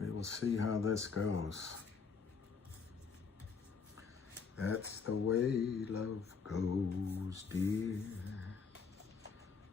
We will see how this goes. That's the way love goes, dear.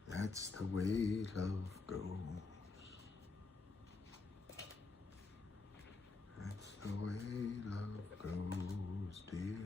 That's the way love goes. That's the way love goes, dear.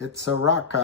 It's a rock.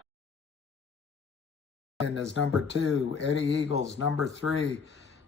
And is number 2, Eddie Eagles number 3,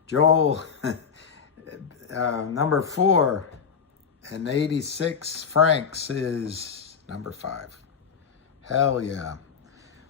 Joel number 4, and 86 Franks is number 5. Hell yeah.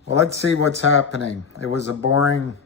Well, let's see what's happening. It was a boring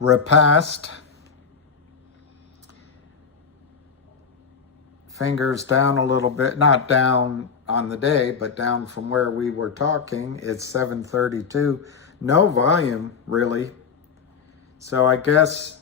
repast. Fingers down a little bit, not down on the day, but down from where we were talking. It's 7:32. No volume, really. So I guess,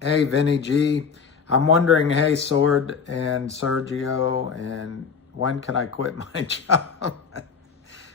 hey, Vinny G, I'm wondering, hey, Sword and Sergio, and when can I quit my job?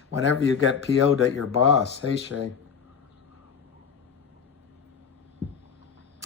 Whenever you get PO'd at your boss. Hey, Shay.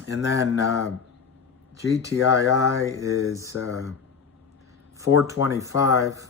And then GTII is 425.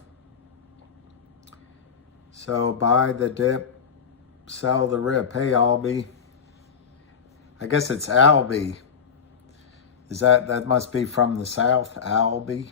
So buy the dip, sell the rip. Hey, Albie. I guess it's Albie. That must be from the South, Albie?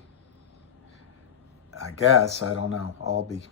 I guess, I don't know, Albie.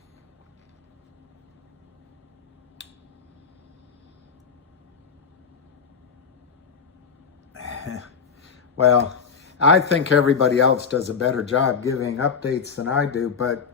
Well, I think everybody else does a better job giving updates than I do, but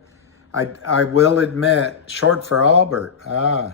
I will admit, short for Albert. Albert,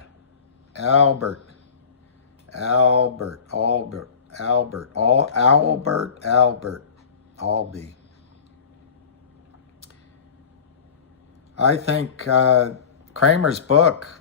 Albie. I think Kramer's books.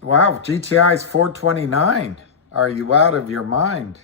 Wow, GTI is 429. Are you out of your mind?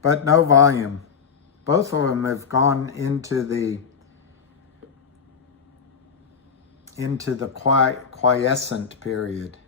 But no volume. Both of them have gone into the quiescent period.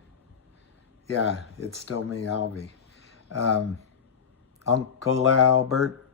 Yeah, it's still me, Albie. Uncle Albert.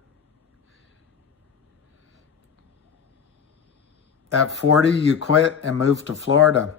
At 40, you quit and moved to Florida.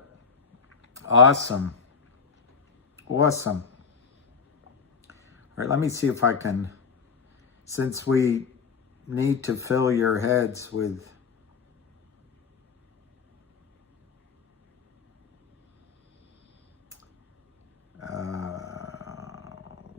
Awesome. Awesome. All right, let me see if I can, since we need to fill your heads with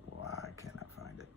why can't I find it?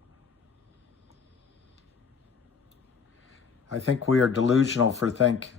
I think we are delusional for thinking.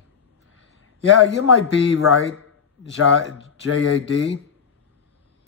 Yeah, you might be right, JAD.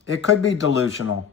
It could be delusional.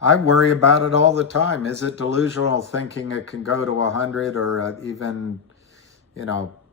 I worry about it all the time. Is it delusional thinking it can go to 100 or even,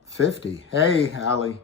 50? Hey, Allie.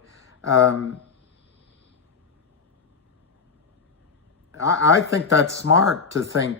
I think that's smart to think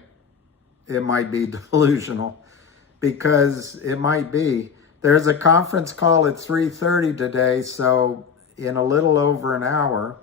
it might be delusional, because it might be. There's a conference call at 3:30 today, so in a little over an hour,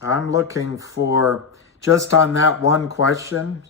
I'm looking for, just on that one question,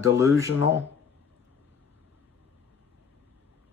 delusional.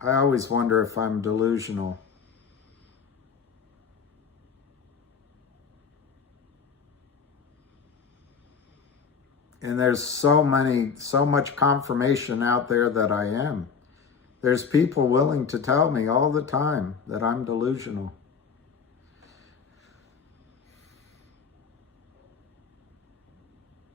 I always wonder if I'm delusional. And there's so much confirmation out there that I am. There's people willing to tell me all the time that I'm delusional.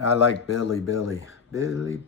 I like Billy. Louie.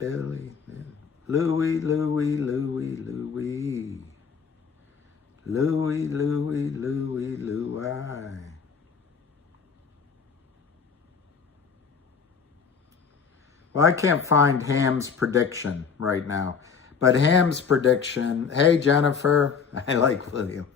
Well, I can't find Ham's prediction right now. But Ham's prediction, hey, Jennifer. I like William.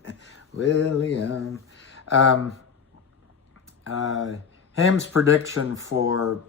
Ham's prediction for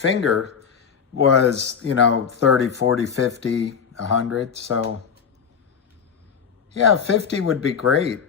Fenger was, you know, 30, 40, 50, 100. So yeah, 50 would be great.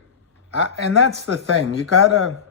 And that's the thing. You gotta,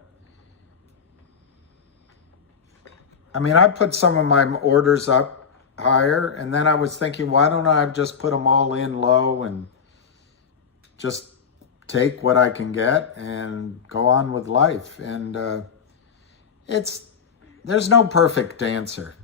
I mean, I put some of my orders up higher, and then I was thinking, why don't I just put them all in low and just take what I can get and go on with life. And there's no perfect answer.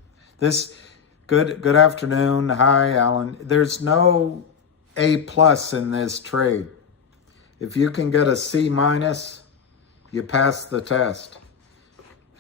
Good afternoon. Hi, Alan. There's no A+ in this trade. If you can get a C-, you pass the test.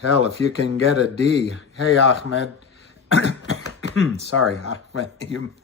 Hell, if you can get a D. Hey, Ahmed. Sorry, Ahmed. You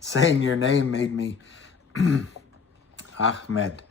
saying your name made me Ahmed.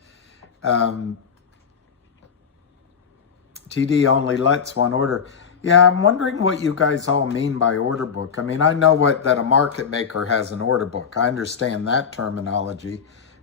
TD only lets one order. Yeah, I'm wondering what you guys all mean by order book. I mean, I know that a market maker has an order book. I understand that terminology,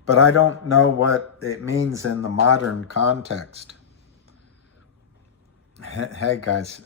but I don't know what it means in the modern context. Hey guys.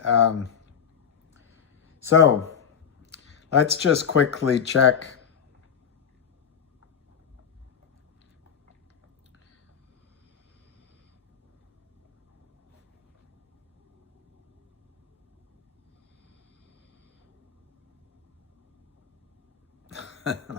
So let's just quickly check.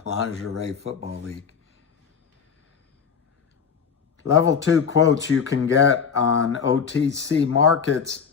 Lingerie Football League. Level 2 quotes you can get on OTC markets.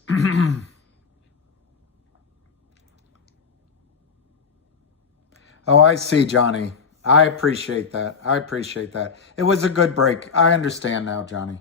Oh, I see, Johnny. I appreciate that. I appreciate that. It was a good break. I understand now, Johnny.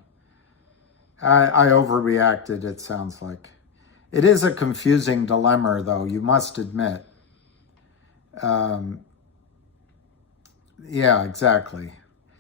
I overreacted, it sounds like. It is a confusing dilemma, though, you must admit. Yeah, exactly.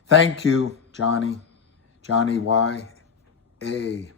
Thank you, Johnny. Johnny Y. A.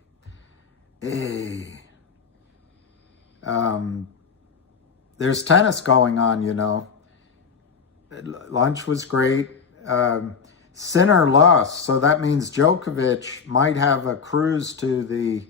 There's tennis going on, you know. Lunch was great. Sinner lost, so that means Djokovic might have a cruise to the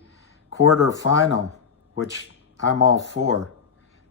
quarterfinal, which I'm all for.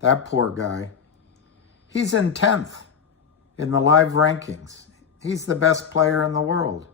That poor guy. He's in 10th in the live rankings. He's the best player in the world,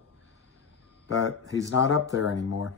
but he's not up there anymore.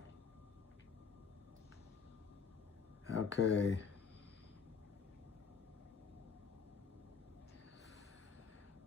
Okay.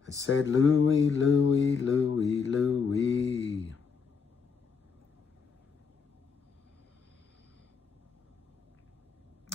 I said Louis, Louis, Louis, Louis.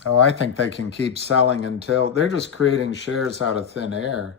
Oh, I think they can keep selling until they're just creating shares out of thin air.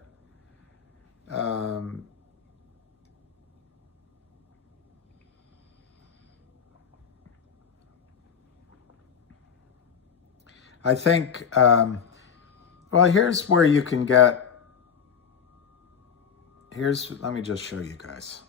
I think, well, here's where you can get, let me just show you guys.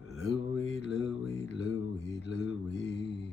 Louis, Louis, Louis, Louis.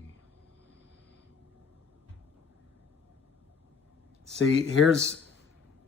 See, here's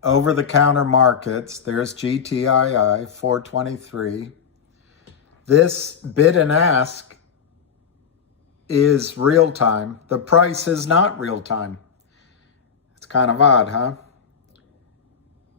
over-the-counter markets. There's GTII, 423. This bid and ask is real time. The price is not real time. It's kind of odd, huh?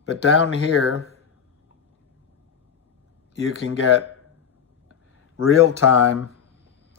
But down here, you can get real time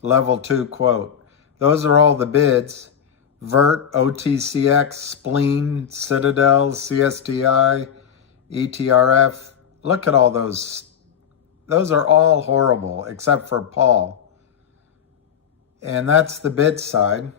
level 2 quote. Those are all the bids. Vert, OTCX, Spleen, Citadel, CSTI, ETRF. Look at all those. Those are all horrible except for Paul. And that's the bid side.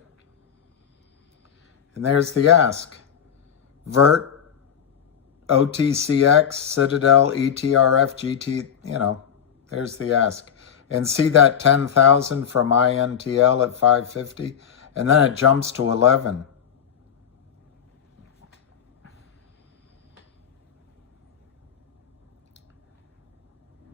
And there's the ask. Vert, OTCX, Citadel, ETRF, GT, you know, there's the ask. And see that 10,000 from INTL at 550? And then it jumps to 11.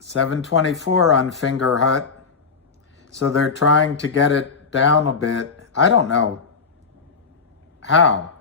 $724 on Fenger Hut. So they're trying to get it down a bit. I don't know how,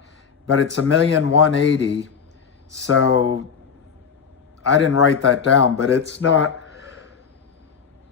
but it's 1,180,000. So I didn't write that down, but it's not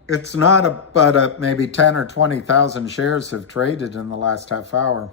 but maybe 10 or 20,000 shares have traded in the last half hour.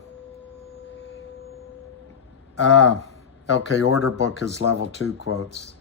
Okay, order book is level 2 quotes.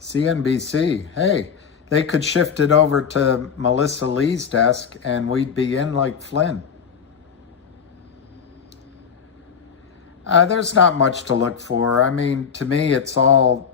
CNBC, hey, they could shift it over to Melissa Lee's desk and we'd be in like Flynn. There's not much to look for. I mean, to me, it's all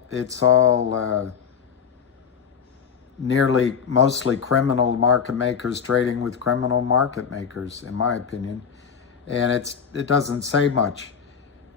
mostly criminal market makers trading with criminal market makers, in my opinion. And it doesn't say much.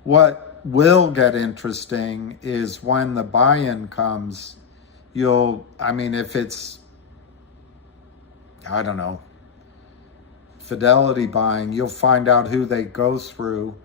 What will get interesting is when the buy-in comes, if it's, I don't know, Fidelity buying, you'll find out who they go through,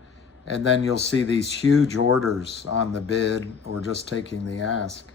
and then you'll see these huge orders on the bid or just taking the ask.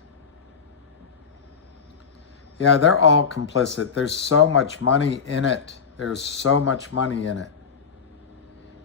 Yeah, they're all complicit. There's so much money in it. There's so much money in it.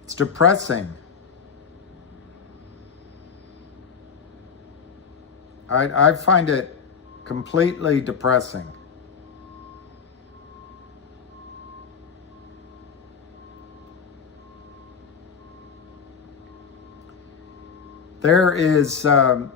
It's depressing. I find it completely depressing. There is an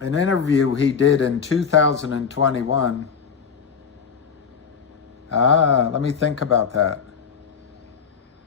interview he did in 2021. Let me think about that.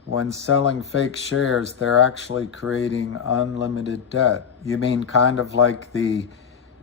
When selling fake shares, they're actually creating unlimited debt. You mean kind of like the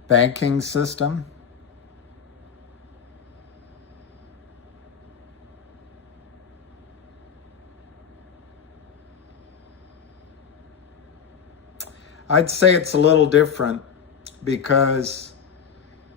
banking system? I'd say it's a little different because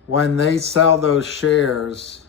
when they sell those shares,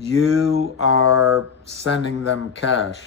you are sending them cash.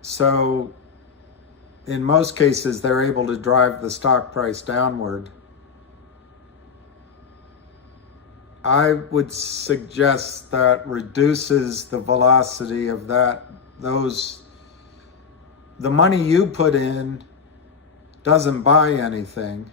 So in most cases, they're able to drive the stock price downward. I would suggest that reduces the velocity of the money you put in doesn't buy anything.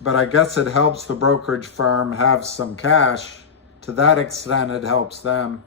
But I guess it helps the brokerage firm have some cash. To that extent, it helps them.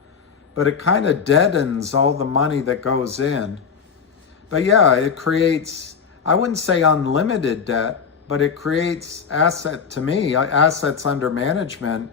But it kind of deadens all the money that goes in. But yeah, it creates, I wouldn't say unlimited debt, but it creates assets under management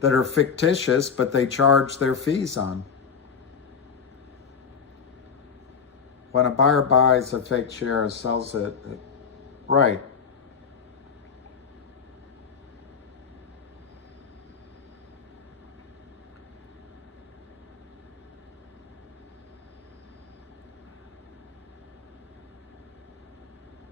that are fictitious, but they charge their fees on. When a buyer buys a fake share and sells it, right.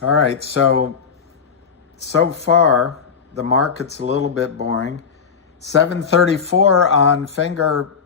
All right, so far, the market's a little bit boring. 734 on Fenger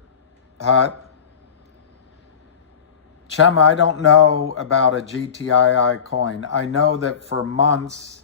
hot. Chema, I don't know about a GTII coin. I know that for months,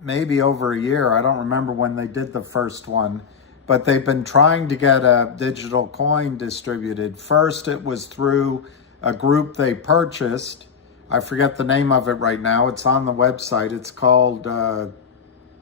maybe over a year, I don't remember when they did the first one, but they've been trying to get a digital coin distributed. First, it was through a group they purchased. I forget the name of it right now. It's on the website. It's called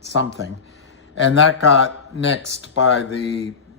something. And that got nixed by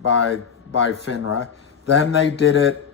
FINRA. Then they did it.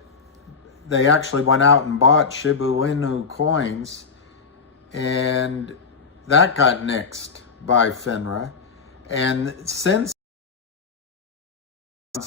They actually went out and bought Shiba Inu coins, and that got nixed by FINRA. And since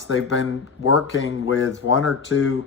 they've been working with one or two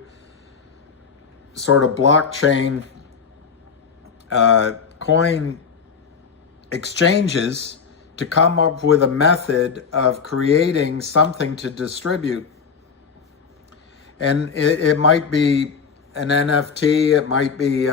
sort of blockchain coin exchanges to come up with a method of creating something to distribute. And it might be an NFT, it might be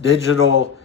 digital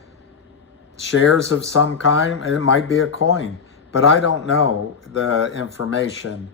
shares of some kind, and it might be a coin. But I don't know the information.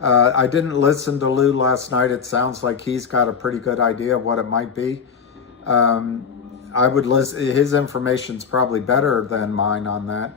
I didn't listen to Lou last night. It sounds like he's got a pretty good idea of what it might be. I would listen. His information's probably better than mine on that.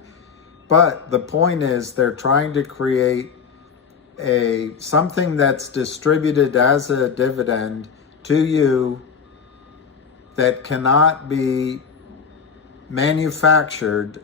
But the point is, they're trying to create something that's distributed as a dividend to you that cannot be manufactured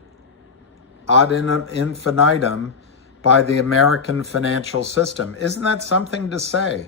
ad infinitum by the American financial system. Isn't that something to say?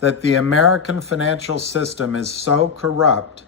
That the American financial system is so corrupt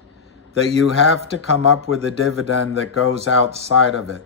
that you have to come up with a dividend that goes outside of it.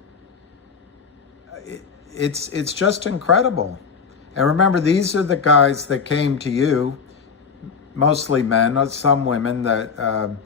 It's just incredible. And remember, these are the guys that came to you, mostly men, some women. That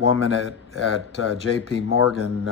woman at JP Morgan,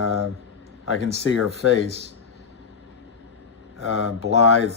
I can see her face, Blythe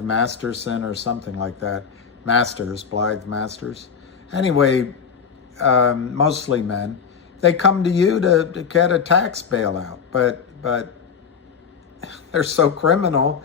Masterson or something like that. Blythe Masters. Anyway, mostly men. They come to you to get a tax bailout, but they're so criminal.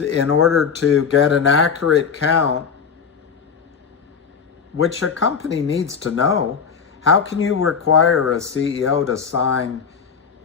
In order to get an accurate count, which a company needs to know, how can you require a CEO to sign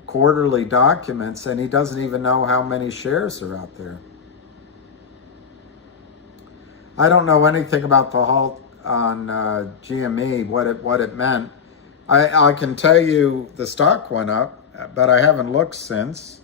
quarterly documents and he doesn't even know how many shares are out there? I don't know anything about the halt on GME, what it meant. I can tell you the stock went up, but I haven't looked since.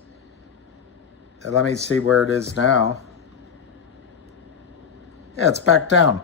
Let me see where it is now. Yeah, it's back down.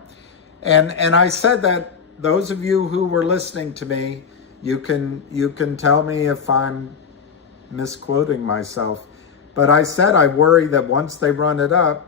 And I said that those of you who were listening to me, you can tell me if I'm misquoting myself. But I said I worry that once they run it up,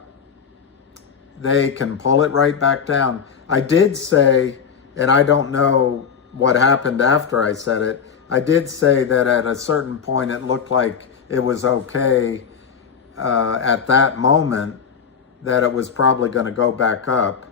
they can pull it right back down. I did say, and I don't know what happened after I said it, I did say that at a certain point it looked like it was okay at that moment, that it was probably going to go back up,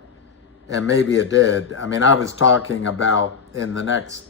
and maybe it did. I mean, I was talking about in the next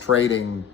trading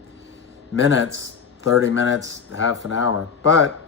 minutes, 30 minutes, half an hour. But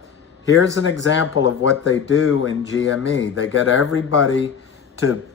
here's an example of what they do in GME. They get everybody to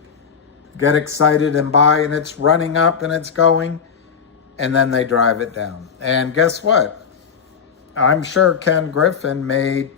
get excited and buy, and it's running up and it's going, and then they drive it down. And guess what? I'm sure Ken Griffin made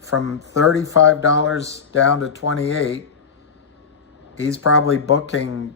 from $35 down to $28. He's probably booking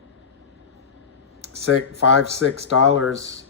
$6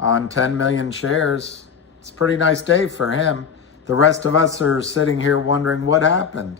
on 10 million shares. It's a pretty nice day for him. The rest of us are sitting here wondering what happened.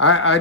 I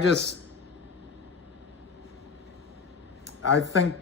think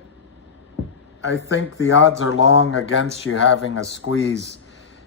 the odds are long against you having a squeeze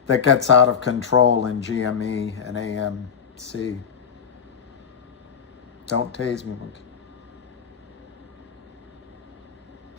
that gets out of control in GME and AMC. Don't tase me.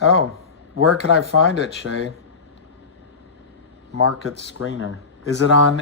Oh, where can I find it, Shay? Market Screener. Is it on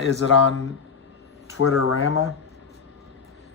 Twitterama?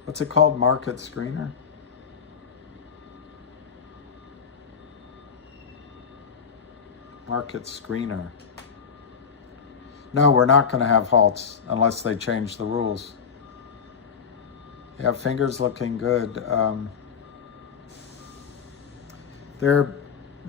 What's it called? Market Screener? Market Screener. No, we're not going to have halts unless they change the rules. Yeah, Fenger's looking good. They're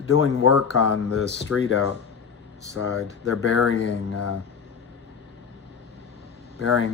doing work on the street outside. They're burying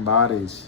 bodies.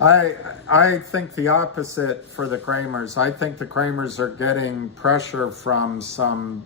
I think the opposite for the Kramers. I think the Kramers are getting pressure from some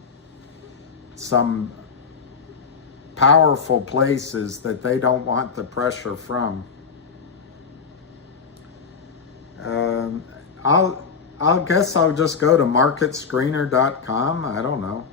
powerful places that they don't want the pressure from. I'll guess I'll just go to marketscreener.com. I don't know.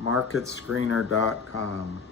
Marketscreener.com.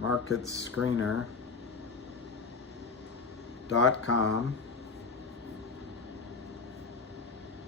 Marketscreener.com.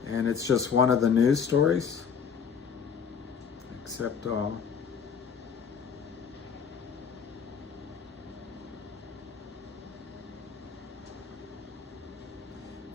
And it's just one of the news stories. Accept all.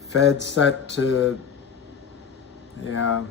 Fed set to, yeah.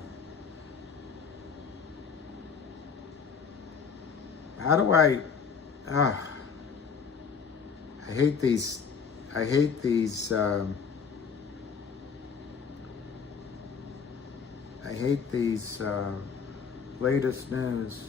How do I hate these, I hate these, I hate these latest news.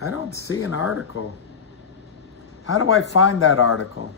I don't see an article. How do I find that article?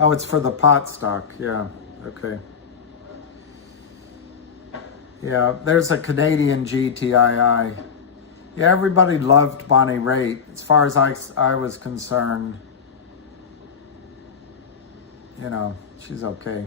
Oh, it's for the pot stock. Yeah, okay. Yeah, there's a Canadian GTII. Yeah, everybody loved Bonnie Raitt. As far as I was concerned, you know, she's okay.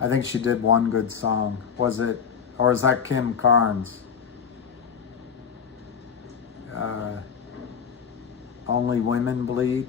I think she did one good song. Was it, or is that Kim Carnes? Only Women Bleed.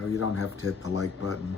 Oh, you don't have to hit the like button.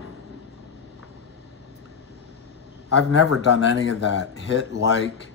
I've never done any of that. Hit like,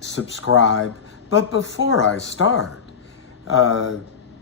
subscribe. But before I start,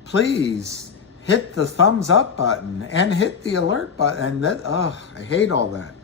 please hit the thumbs up button and hit the alert button. I hate all that.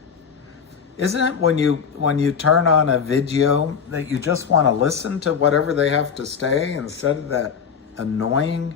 Isn't it when you turn on a video that you just want to listen to whatever they have to say instead of that annoying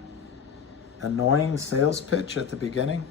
sales pitch at the beginning?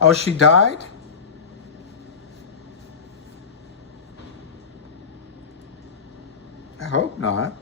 Oh, she died? I hope not.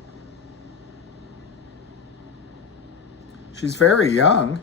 She's very young.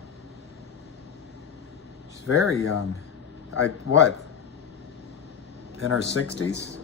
She's very young. What? In her 60s?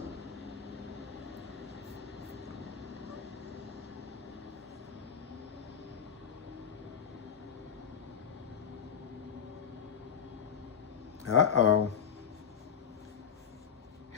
Uh-oh.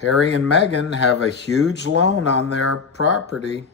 Harry and Meghan have a huge loan on their property.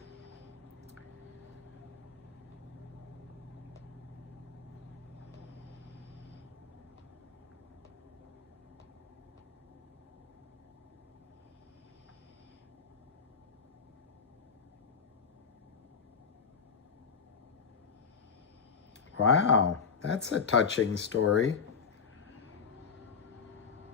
Wow, that's a touching story.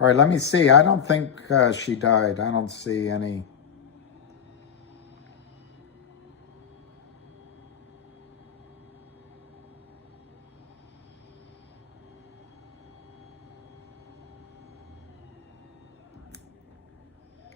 All right, let me see. I don't think she died. I don't see any.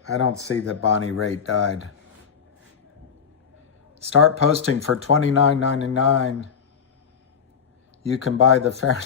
I don't see that Bonnie Raitt died. Start posting for $29.99. You can buy the fair.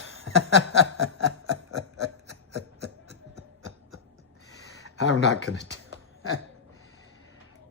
I'm not going to do that.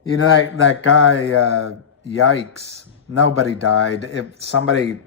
You know, that guy, yikes, nobody died. If somebody...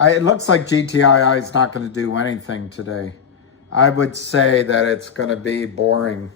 it looks like GTII is not going to do anything today. I would say that it's going to be boring.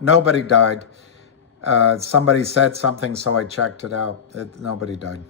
Nobody died. Somebody said something, so I checked it out. Nobody died.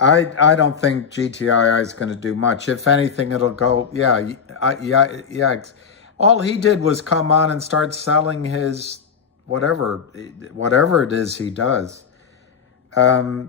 I don't think GTII is going to do much. If anything, it'll go, yeah. All he did was come on and start selling his whatever it is he does. I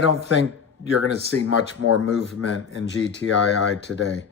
don't think you're going to see much more movement in GTII today.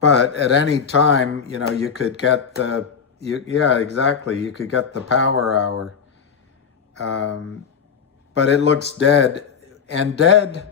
But at any time, you know, you could get you could get the power hour. But it looks dead. And dead,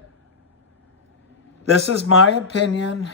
this is my opinion,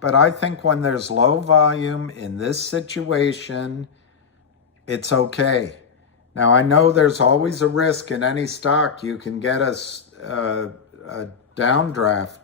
but I think when there's low volume in this situation, it's okay. Now, I know there's always a risk in any stock. You can get a downdraft.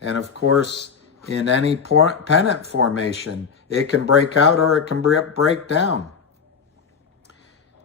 And of course, in any pennant formation, it can break out or it can break down.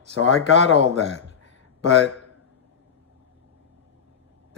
So I got all that. But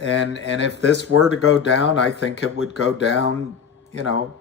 And if this were to go down, I think it would go down, you know,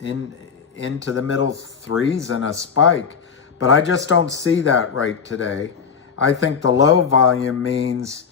into the middle threes and a spike. But I just don't see that right today. I think the low volume means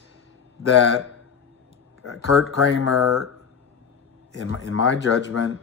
that Kurt Kramer, in my judgment,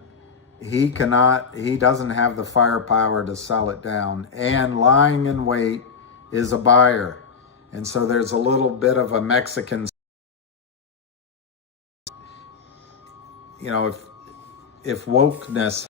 he doesn't have the firepower to sell it down. And lying in wait is a buyer. And so there's a little bit of a Mexican, you know, if wokeness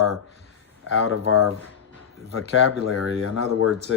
are out of our vocabulary, in other words,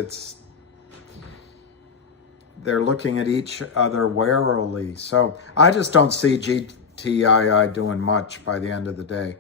they're looking at each other warily. So I just don't see GTII doing much by the end of the day.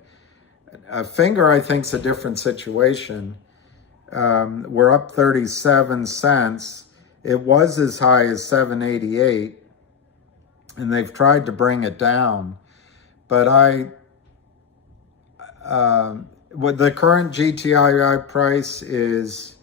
Fenger, I think, is a different situation. We're up 37 cents. It was as high as 7.88, and they've tried to bring it down. But what the current GTII price is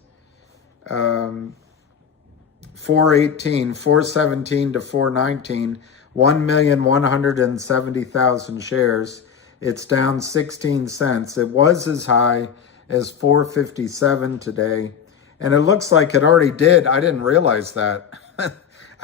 417 to 419, 1,170,000 shares. It's down 16 cents. It was as high as 457 today. And it looks like it already did. I didn't realize that. I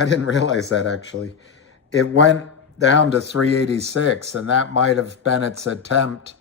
didn't realize that, actually. It went down to 386, and that might have been its attempt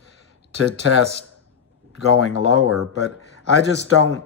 to test going lower. But I didn't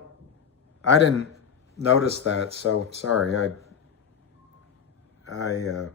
notice that. So sorry. I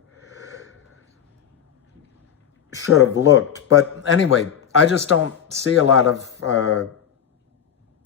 should have looked. But anyway, I just don't see a lot of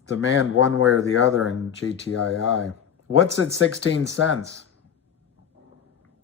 demand one way or the other in GTII. What's at 16 cents?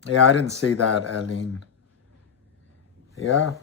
Yeah, I didn't see that, Aline. Yeah,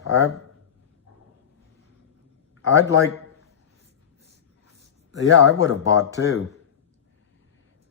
I'd like, yeah, I would have bought too.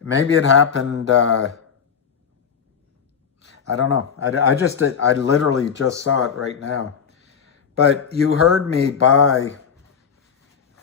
Maybe it happened, I don't know. I literally just saw it right now. But you heard me buy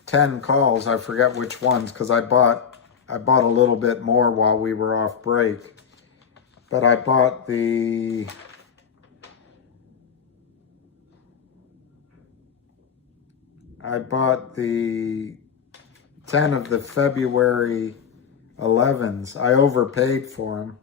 10 calls. I forget which ones, because I bought a little bit more while we were off break. But I bought the I bought the 10 of the February 11s. I overpaid for them,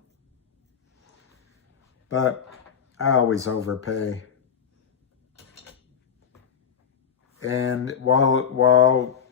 but I always overpay. And while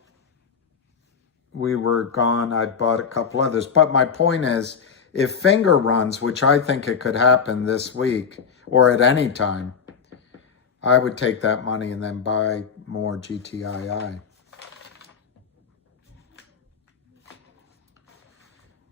we were gone, I bought a couple others. But my point is, if Fenger runs, which I think it could happen this week or at any time, I would take that money and then buy more GTII.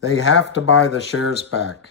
They have to buy the shares back.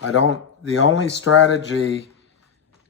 The only strategy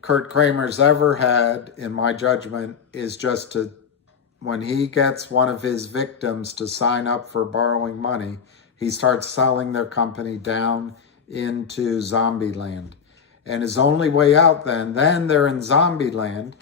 Kurt Kramer's ever had, in my judgment, is just to, when he gets one of his victims to sign up for borrowing money, he starts selling their company down into zombie land. And his only way out then they're in zombie land.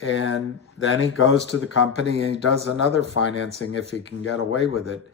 And then he goes to the company and he does another financing if he can get away with it.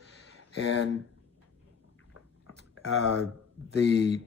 And the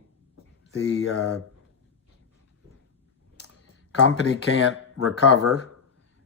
company can't recover,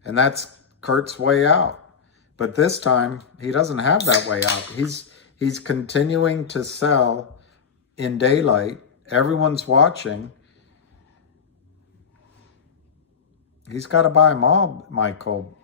and that's Kurt's way out. But this time he doesn't have that way out. He's continuing to sell in daylight. Everyone's watching. He's got to buy them all, Michael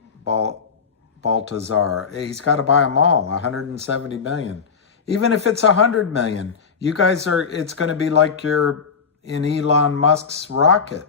Baltazar. He's got to buy them all, 170 million. Even if it's 100 million, you guys it's going to be like you're in Elon Musk's rocket.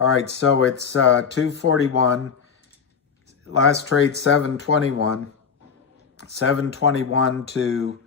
All right, so it's 241. Last trade 721. 721 to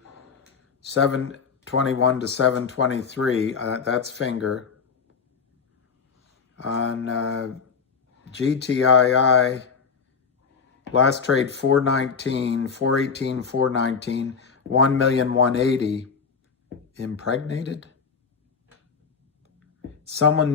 723. That's Fenger. On GTII, last trade 419, 418, 419, 1,180,000 impregnated. Someone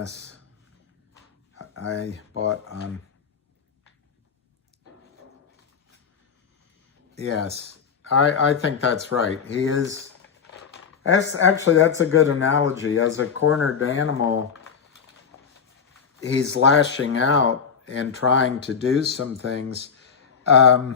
this. I bought on, yes, I think that's right. He is, that's a good analogy. As a cornered animal, he's lashing out and trying to do some things. I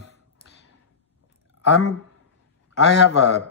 have a,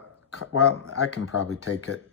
well, I can probably take it.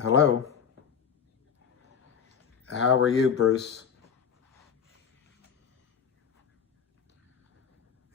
Hello. How are you, Bruce?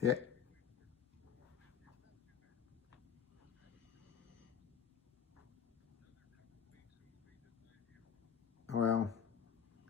Yeah. Well,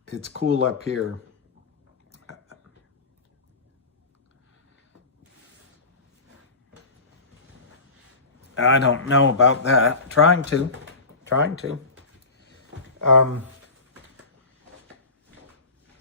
it's cool up here. I don't know about that. Trying to. Um,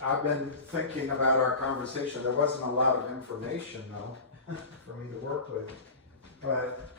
I've been thinking about our conversation. There wasn't a lot of information, though, for me to work with. But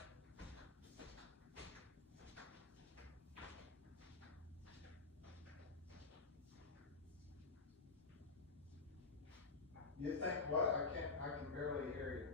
you think what? I can barely hear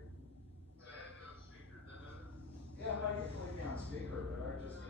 you. Yeah, no, you can leave me on speaker, but I just.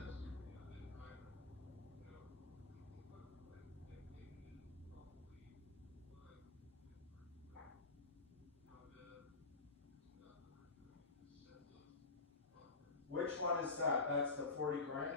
Which one is that? That's the 40 grand?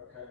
Okay.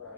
Right.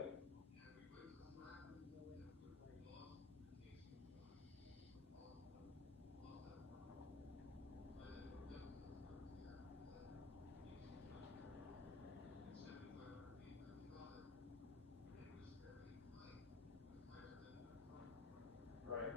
Right.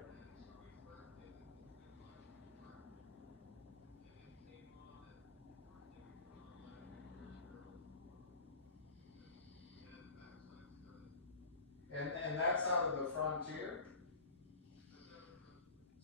And that's out of the Frontier?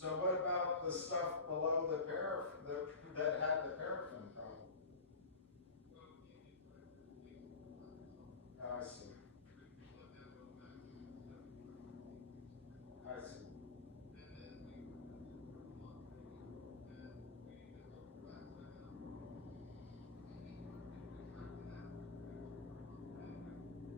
So what about the stuff below the that had the paraffin problem? Oh, I see. I see.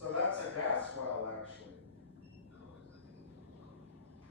So that's a gas well, actually.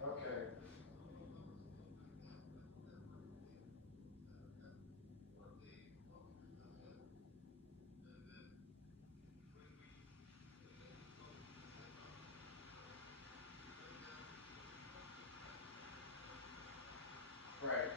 Okay. Right.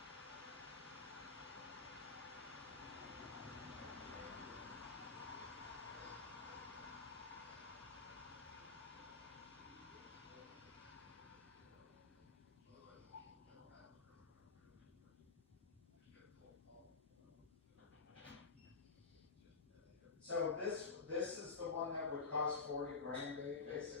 So this is the one that would cost 40 grand, basically.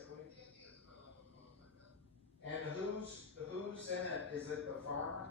And who's in it? Is it the farmer?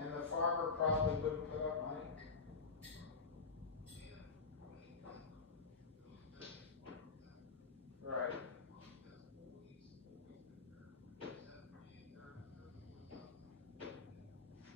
And the farmer probably wouldn't put up money. Right.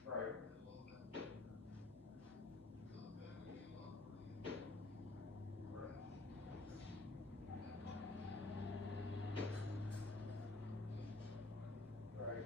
Right. Right.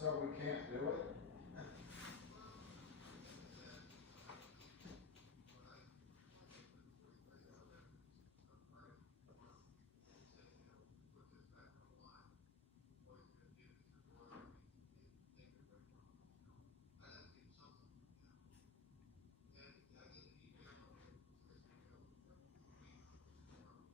So we can't do it.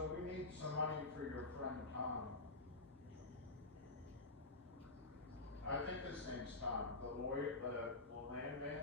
So we need some money for your friend Tom. I think his name's Tom, the lawyer, the landman.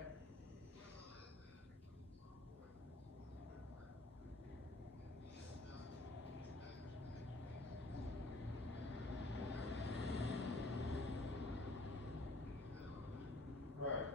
Right.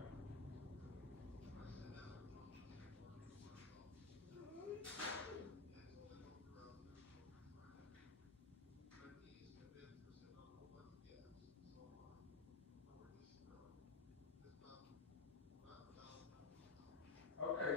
Okay.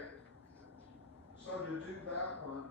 So to do that one,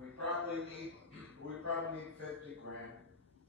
we probably need 50 grand.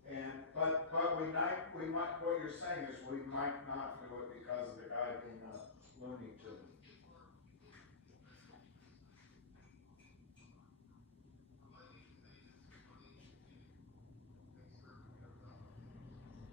And but we might what you're saying is we might not do it because of the guy being a Looney Tune.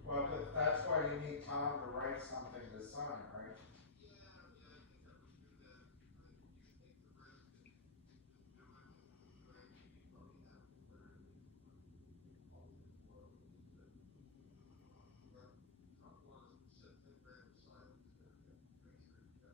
Well, that's why you need Tom to write something to sign, right?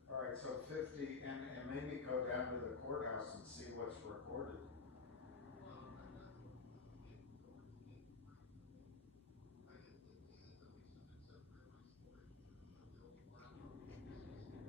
All right, so 50, and maybe go down to the courthouse and see what's recorded.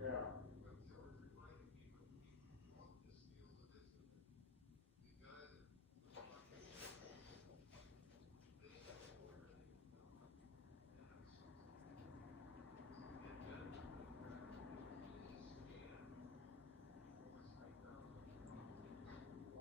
Yeah.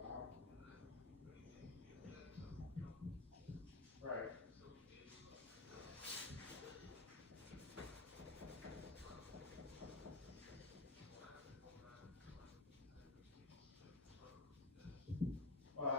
Wow. Right.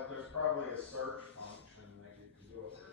There's probably a search function that you can do it with.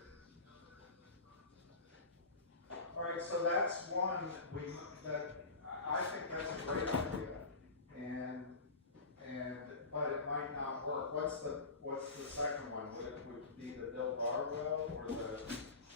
All right, so that's one that I think that's a great idea, and but it might not work. What's the second one? Would it be the Bill Barr well, or the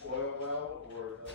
oil well, or the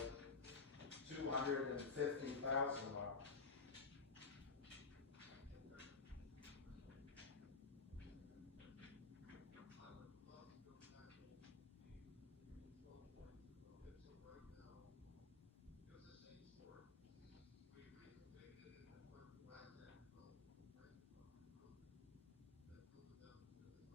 250,000 well?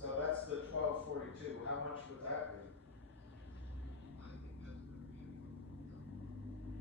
So that's the 1242. How much would that be?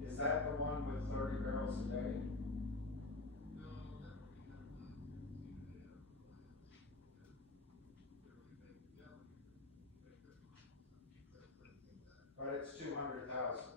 Is that the one with 30 barrels a day? But it's 200,000.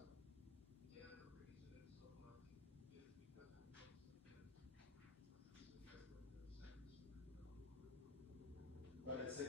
But it's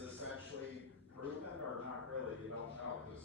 essentially proven or not really? You don't know this.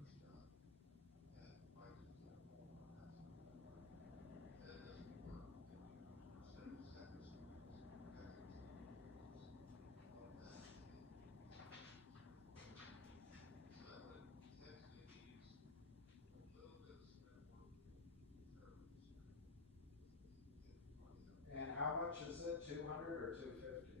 much is it? 200 or 250?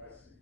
I see.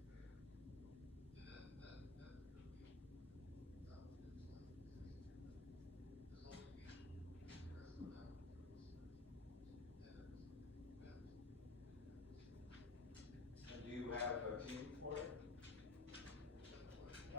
And do you have a team for it?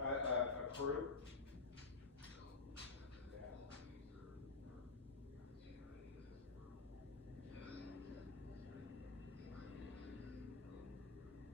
A crew? Yeah.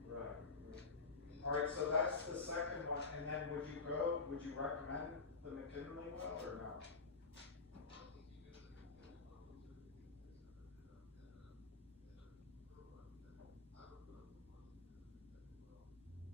Right. All right, so that's the second one. And then would you recommend the McKinley well or no?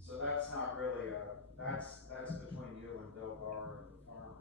So that's not really that's between you and Bill Barr and the farmers.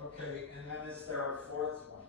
Okay, and then is there a fourth one?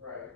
Right.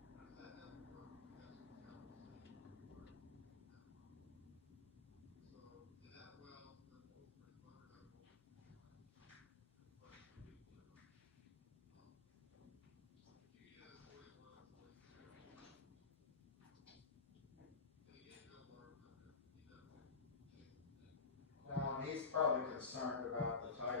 Now, he's probably concerned about the title.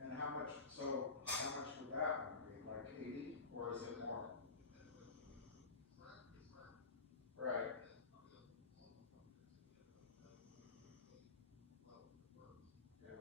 And how much would that one be? Like 80, or is it more? Right. Yeah.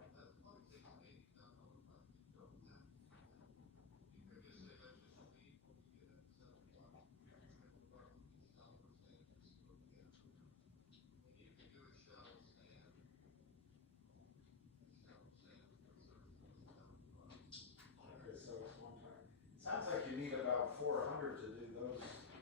Okay, so it's one time. It sounds like you need about 400 to do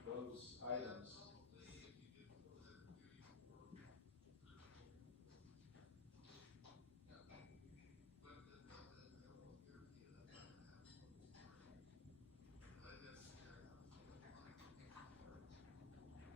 those items.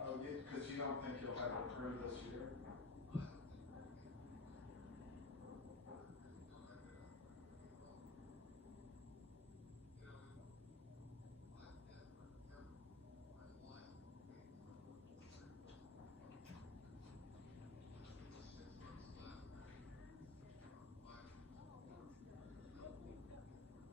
Oh, because you don't think you'll have a crew this year?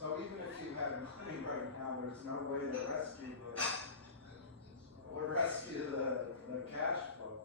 So even if you had money right now, there's no way to rescue the cash flow.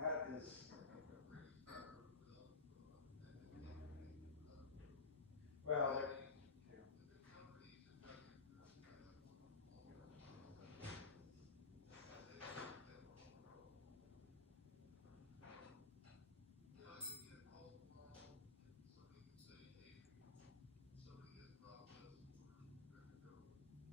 That is, well,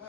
yeah.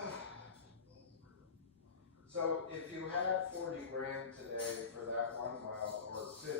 So if you had 40 grand today for that one well, or 50,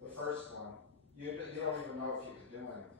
the first one, you don't even know if you could do anything.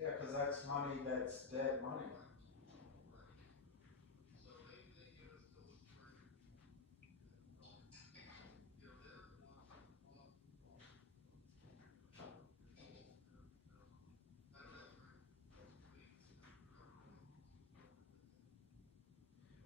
Yeah, because that's money that's dead money.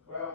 Well,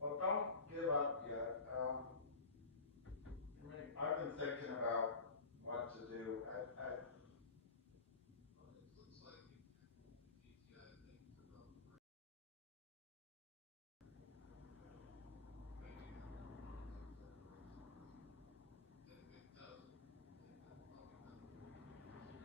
well, don't give up yet. I mean, I've been thinking about what to do.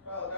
Well,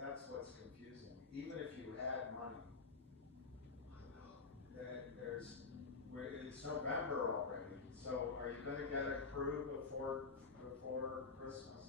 that's what's confusing. Even if you had money, that it's November already. So are you going to get a crew before Christmas?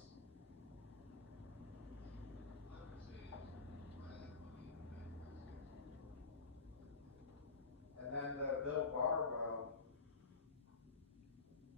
And then the Bill Barwell,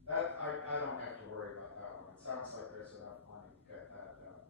that I don't have to worry about that one. It sounds like there's enough money to get that done.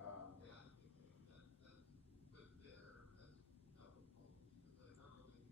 Um,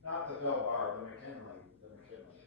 Not the Bill Barr, the McKinley, the McKinley.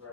Right.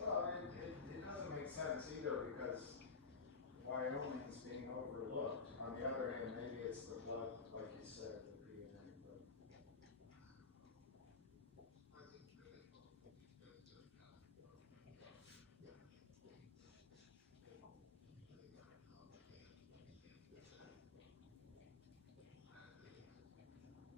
Well, it doesn't make sense either because Wyoming's being overlooked. On the other hand, maybe it's the blood, like you said, the DNA. But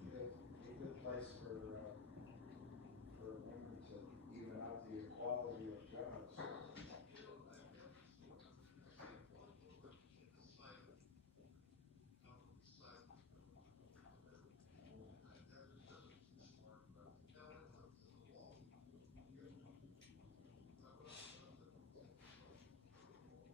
be a good place for women to even out the equality of jobs.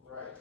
Right.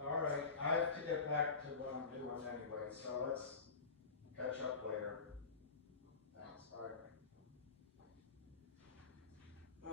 All right. I have to get back to what I'm doing anyway, so let's catch up later. Thanks. Bye.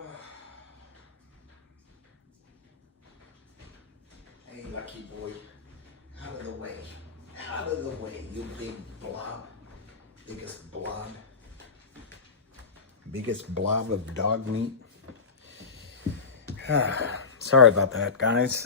Hey, lucky boy. Out of the way. Out of the way, you big blob. Biggest blob. Biggest blob of dog meat. Sorry about that, guys.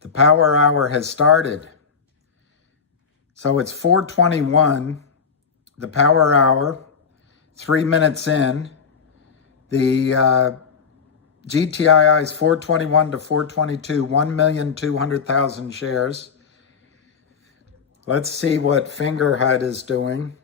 The power hour has started. So it's 4:21, the power hour, 3 minutes in. The GTII is 421 to 422, 1,200,000 shares. Let's see what Fenger is doing.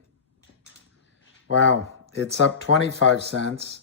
Wow, it's up 25 cents.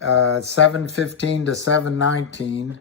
715 to 719.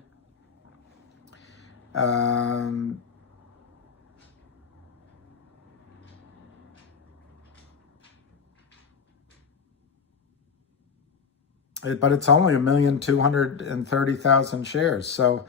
But it's only 1,230,000 shares. So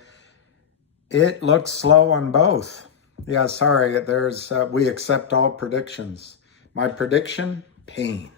It looks slow on both. Yeah, sorry, there's we accept all predictions. My prediction, pain.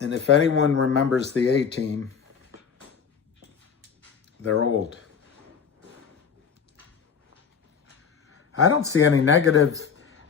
And if anyone remembers the A-Team, they're old. I don't see any negative.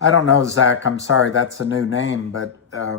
I don't know, Zach, I'm sorry, that's a new name, but I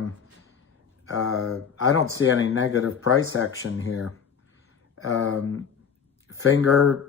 don't see any negative price action here. Fenger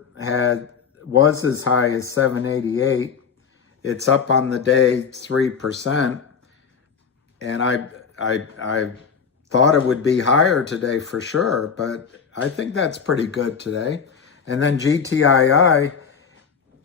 was as high as 788. It's up on the day 3%, and I thought it would be higher today for sure, but I think that's pretty good today. And then GTII,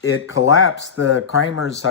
it collapsed. The Kramers,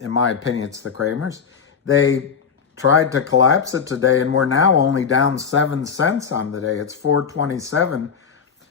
in my opinion, it's the Kramers. They tried to collapse it today, and we're now only down 7 cents on the day. It's 427.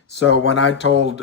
So when I told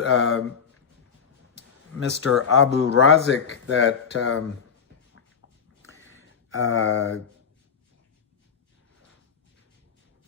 Mr. Abu Razik that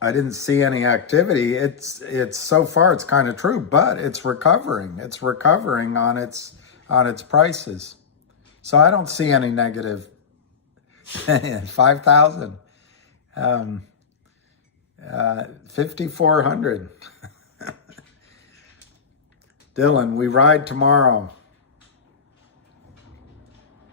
I didn't see any activity, it's so far it's kind of true, but it's recovering. It's recovering on its prices. So I don't see any negative. 5,000, 5,400. Dylan, we ride tomorrow.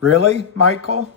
Really, Michael?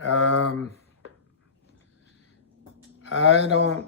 I don't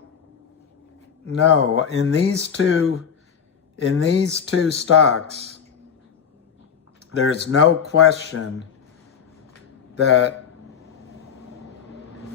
know. In these two stocks, there's no question that.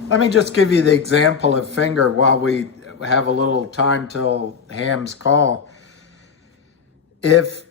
Let me just give you the example of Fenger while we have a little time till Ham's call. If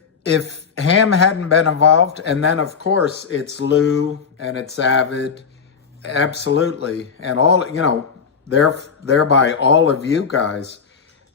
Ham hadn't been involved, and then of course it's Lou and it's Avid, absolutely, and all, you know, thereby all of you guys.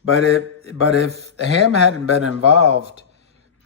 But if Ham hadn't been involved,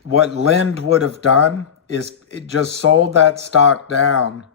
what Lind would have done is it just sold that stock down,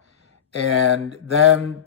and then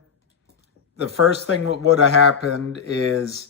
the first thing that would have happened is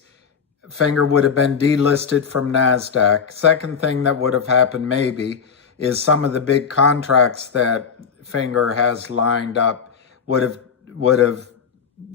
Fenger would have been delisted from NASDAQ. Second thing that would have happened maybe is some of the big contracts that Fenger has lined up would have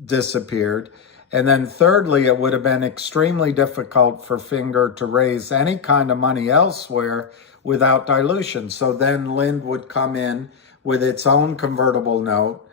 disappeared. And then thirdly, it would have been extremely difficult for Fenger to raise any kind of money elsewhere without dilution. So then Lind would come in with its own convertible note,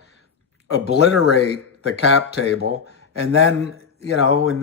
obliterate the cap table, and then, in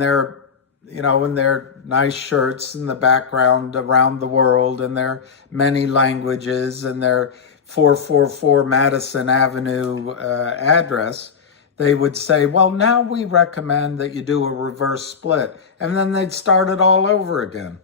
their nice shirts in the background around the world and their many languages and their 444 Madison Avenue address, they would say, well, now we recommend that you do a reverse split. And then they'd start it all over again.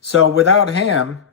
So without Ham,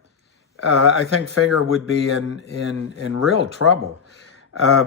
I think Fenger would be in real trouble.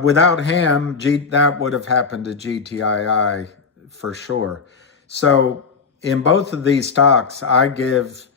Without Ham, that would have happened to GTII for sure. So in both of these stocks, I give,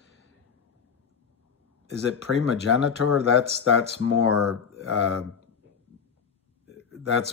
is it primogenitor? That's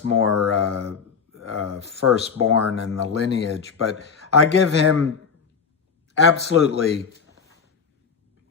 more firstborn in the lineage, but I give him absolutely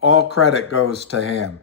all credit goes to him.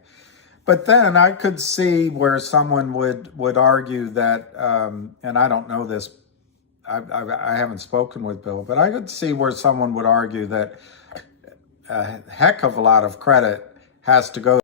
But then I could see where someone would argue that, and I don't know this, I haven't spoken with Bill, but I could see where someone would argue that a heck of a lot of credit has to go,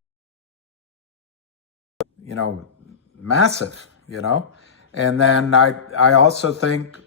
massive, And then I also think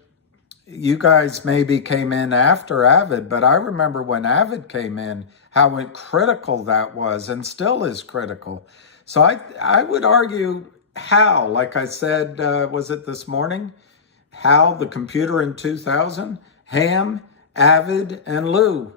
you guys maybe came in after Avid, but I remember when Avid came in, how critical that was and still is critical. So I would argue Hal, like I said, was it this morning? Hal, the computer in 2000, Ham, Avid, and Lou.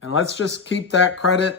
And let's just keep that credit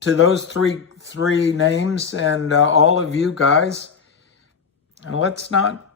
to those three names and all of you guys. And let's not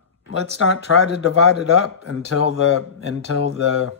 try to divide it up until the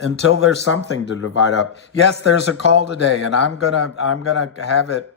until there's something to divide up. Yes, there's a call today, and I'm gonna have it.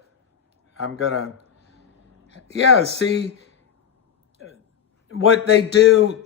Yeah, see what they do.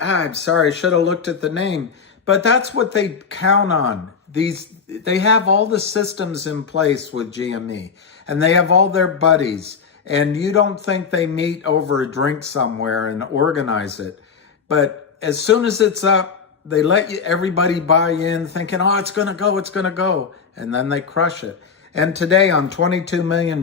I'm sorry, I should have looked at the name, but that's what they count on. They have all the systems in place with GME, and they have all their buddies, and you don't think they meet over a drink somewhere and organize it. But as soon as it's up, they let everybody buy in thinking, oh, it's going to go. And then they crush it. And today on 22 million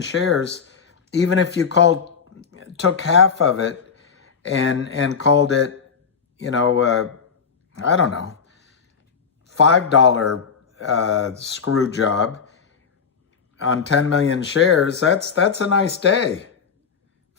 shares, even if you took half of it and called it, I don't know, $5 screw job on 10 million shares, that's a nice day.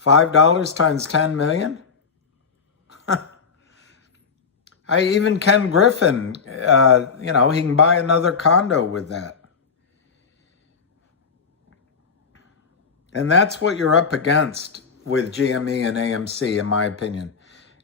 $5 times 10 million. Even Ken Griffin, he can buy another condo with that. And that's what you're up against with GME and AMC, in my opinion.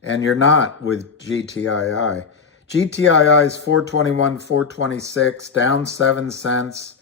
And you're not with GTII. GTII is 421, 426, down 7 cents,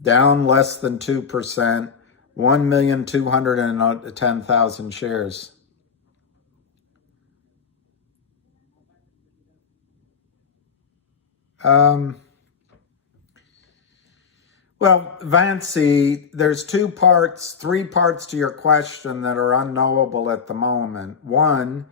down less than 2%, 1,210,000 shares. Well, Vancy, there's 3 parts to your question that are unknowable at the moment. One,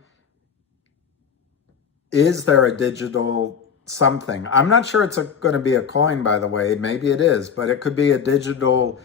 is there a digital something? I'm not sure it's going to be a coin, by the way. Maybe it is, but it could be a digital.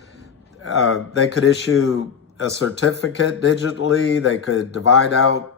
They could issue a certificate digitally. They could divide out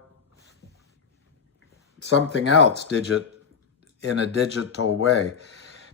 something else in a digital way.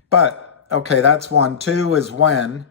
But okay, that's 1. 2 is when,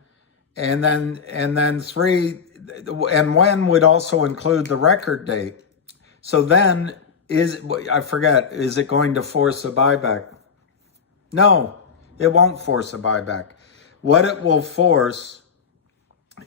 and then 3, and when would also include the record date. So then I forget, is it going to force a buyback? No, it won't force a buyback. What it will force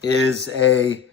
is a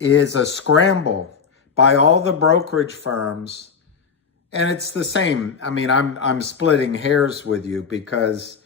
scramble by all the brokerage firms. And it's the same. I mean, I'm splitting hairs with you because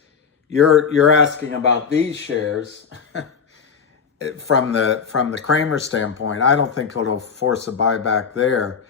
you're asking about these shares from the Kramer standpoint. I don't think it'll force a buyback there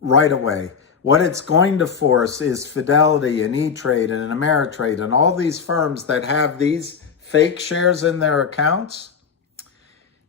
right away. What it's going to force is Fidelity and E-Trade and Ameritrade and all these firms that have these fake shares in their accounts.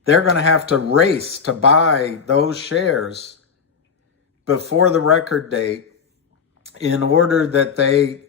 They're going to have to race to buy those shares before the record date in order that they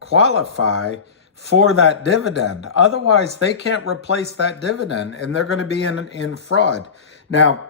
qualify for that dividend. Otherwise, they can't replace that dividend, and they're going to be in fraud. Now,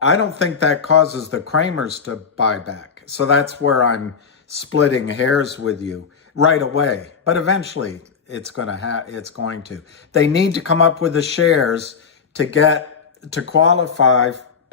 I don't think that causes the Kramers to buy back. So that's where I'm splitting hairs with you right away. But eventually, it's going to. They need to come up with the shares to qualify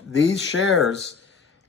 these shares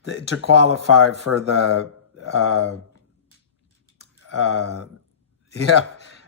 to qualify for the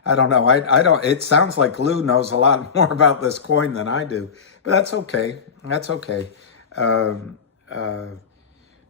I don't know. I don't. It sounds like Lou knows a lot more about this coin than I do, but that's okay. That's okay.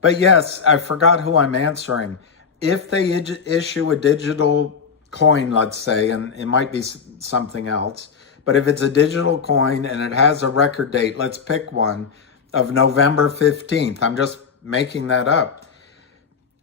But yes, I forgot who I'm answering. If they issue a digital coin, let's say, and it might be something else, but if it's a digital coin and it has a record date, let's pick one of November 15th. I'm just making that up.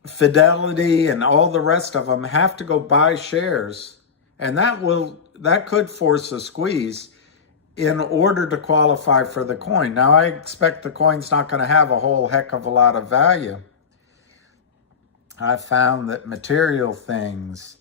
Fidelity and all the rest of them have to go buy shares, and that could force a squeeze in order to qualify for the coin. Now, I expect the coin's not going to have a whole heck of a lot of value. I found that material things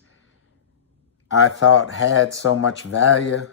I thought had so much value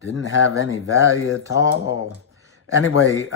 didn't have any value at all. Anyway,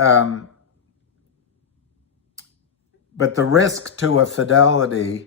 but the risk to a Fidelity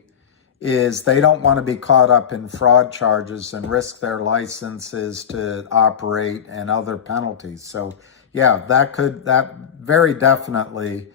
is they don't want to be caught up in fraud charges and risk their licenses to operate and other penalties. So yeah, that very definitely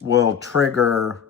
will trigger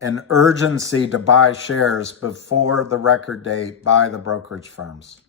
an urgency to buy shares before the record date by the brokerage firms.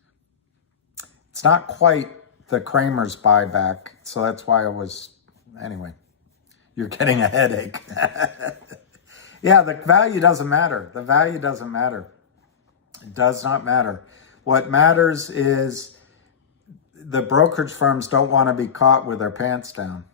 It's not quite the Kramer's buyback, so that's why anyway, you're getting a headache. Yeah, the value doesn't matter. The value doesn't matter. It does not matter. What matters is the brokerage firms don't want to be caught with their pants down.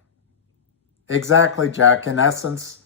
Exactly, Jack. In essence,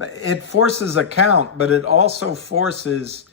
it forces a count, but it also forces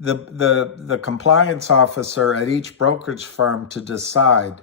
the compliance officer at each brokerage firm to decide,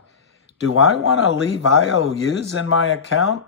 do I want to leave IOUs in my account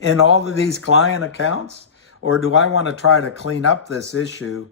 in all of these client accounts? Or do I want to try to clean up this issue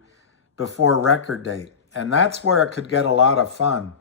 before record date? And that's where it could get a lot of fun.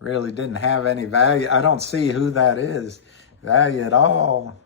Really didn't have any value. I don't see who that is. Value at all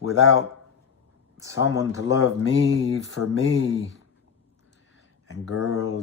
without someone to love me for me. And girl,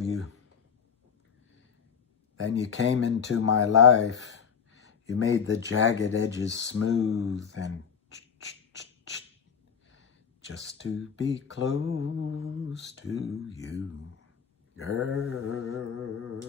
then you came into my life. You made the jagged edges smooth and just to be close to you, girl.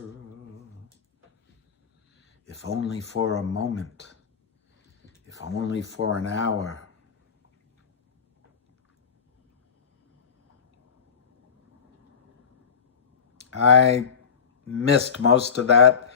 If only for a moment, if only for an hour. I missed most of that,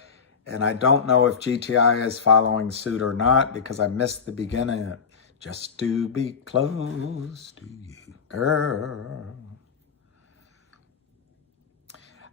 and I don't know if GTI is following suit or not because I missed the beginning. Just to be close to you, girl.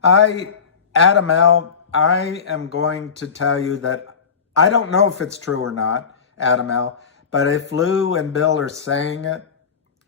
Adam L., I am going to tell you that I don't know if it's true or not, Adam L., but if Lou and Bill are saying it,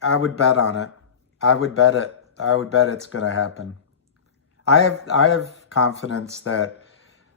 I would bet on it. I would bet it. I would bet it's going to happen. I have confidence that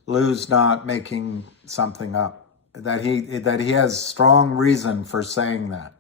Lou's not making something up. That he has strong reason for saying that.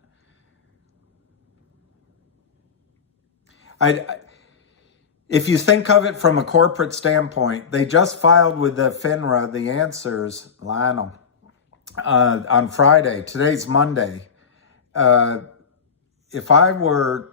If you think of it from a corporate standpoint, they just filed with the FINRA the answers, Lionel, on Friday. Today's Monday. If I were,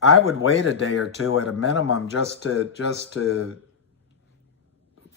I would wait a day or two at a minimum just to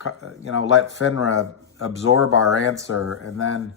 let FINRA absorb our answer, and then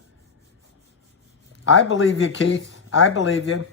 I believe you, Keith. I believe you.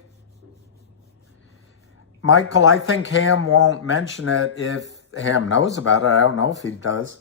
Michael, I think Ham won't mention it if Ham knows about it. I don't know if he does,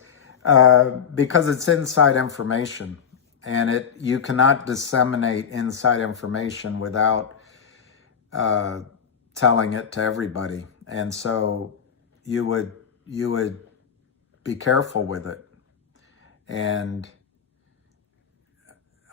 because it's inside information, and you cannot disseminate inside information without telling it to everybody. And so you would be careful with it. And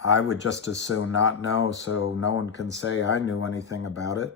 I would just as soon not know, so no one can say I knew anything about it.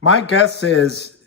My guess is,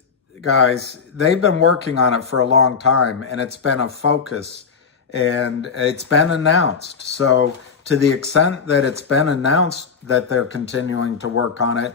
guys, they've been working on it for a long time, and it's been a focus, and it's been announced. So to the extent that it's been announced that they're continuing to work on it,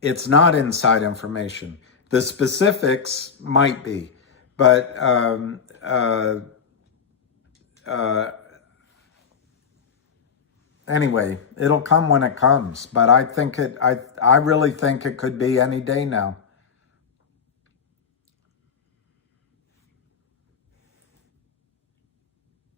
it's not inside information. The specifics might be, but anyway, it'll come when it comes. But I really think it could be any day now.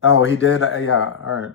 Oh, he did? Yeah, all right.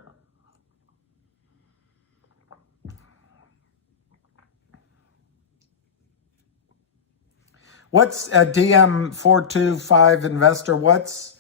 What's a DM425 investor? What's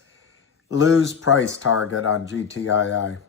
Lou's price target on GTII?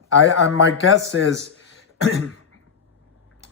My guess is,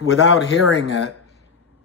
without hearing it,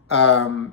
I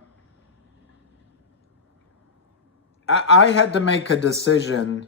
had to make a decision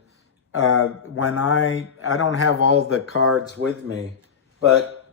when I don't have all the cards with me, but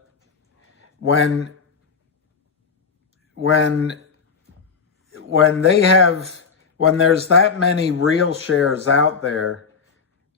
when there's that many real shares out there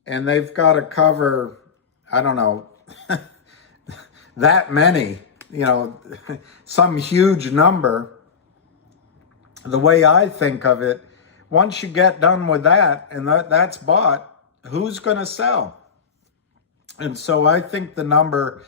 and they've got to cover, I don't know, that many, some huge number, the way I think of it, once you get done with that and that's bought, who's going to sell? And so I think the number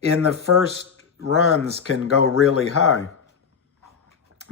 in the first runs can go really high.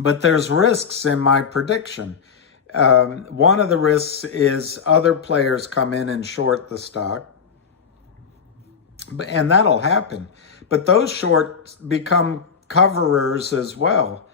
But there's risks in my prediction. One of the risks is other players come in and short the stock, and that'll happen. But those shorts become coverers as well.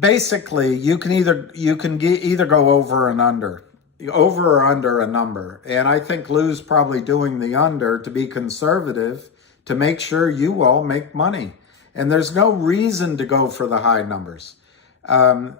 Basically, you can either go over or under a number, and I think Lou's probably doing the under to be conservative to make sure you all make money. And there's no reason to go for the high numbers. I'm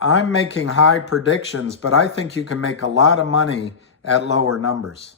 making high predictions, but I think you can make a lot of money at lower numbers.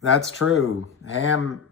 That's true. Ham.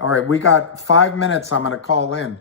All right, we got 5 minutes. I'm going to call in.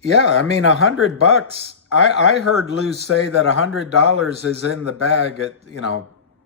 Yeah, I mean, $100. I heard Lou say that $100 is in the bag, at,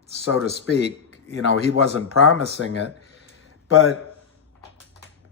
so to speak. He wasn't promising it, but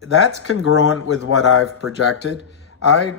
that's congruent with what I've projected. I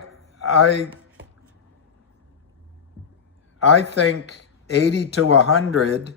think 80 to 100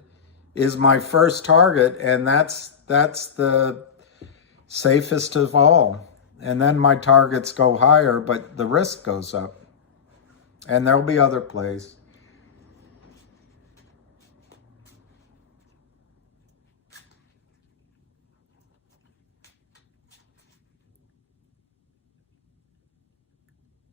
is my first target, and that's the safest of all. And then my targets go higher, but the risk goes up. And there'll be other plays.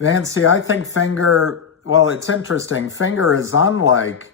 Vancy, I think Fenger, well, it's interesting. Fenger is unlike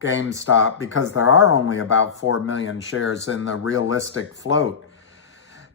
GameStop because there are only about 4 million shares in the realistic float.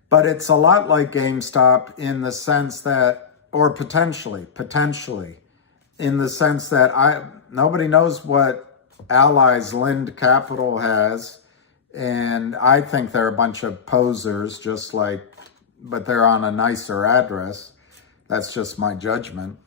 But it's a lot like GameStop in the sense that, or potentially, in the sense that nobody knows what Ally's Lind Capital has, and I think they're a bunch of posers, but they're on a nicer address. That's just my judgment.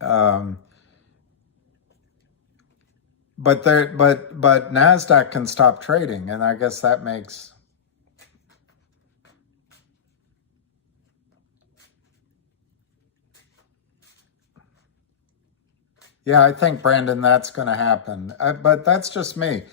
But NASDAQ can stop trading, and I guess that makes. Yeah, I think, Brandon, that's going to happen. But that's just me.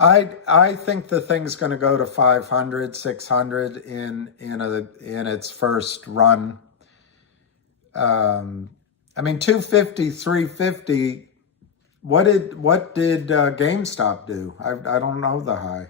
I think the thing's going to go to 500, 600 in its first run. I mean, 250, 350. What did GameStop do? I don't know the high.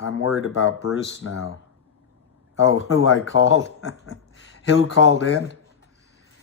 I'm worried about Bruce now. Oh, who I called? Who called in?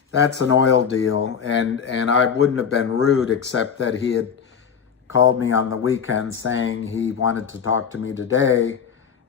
That's an oil deal, and I wouldn't have been rude except that he had called me on the weekend saying he wanted to talk to me today,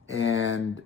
and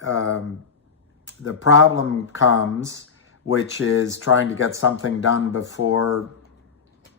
the problem comes, which is trying to get something done before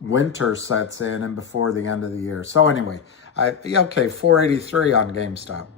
winter sets in and before the end of the year. So anyway, okay, 483 on GameStop.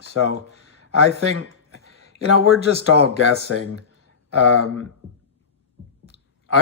So I think, we're just all guessing. I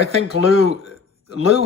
think Lou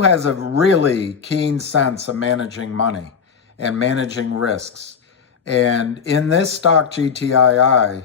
has a really keen sense of managing money and managing risks. And in this stock, GTII,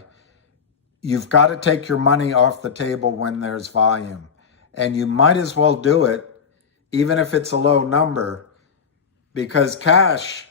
you've got to take your money off the table when there's volume. And you might as well do it, even if it's a low number, because cash,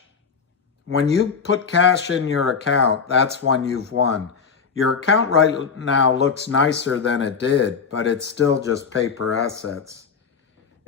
when you put cash in your account, that's when you've won. Your account right now looks nicer than it did, but it's still just paper assets.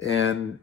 And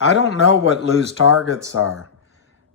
I don't know what Lou's targets are,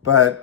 but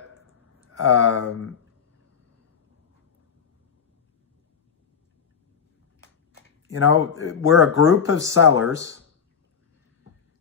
we're a group of sellers.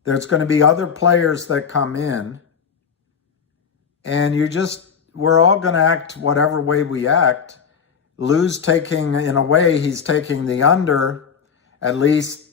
There's going to be other players that come in, and we're all going to act whatever way we act. Lou's taking, in a way, he's taking the under, at least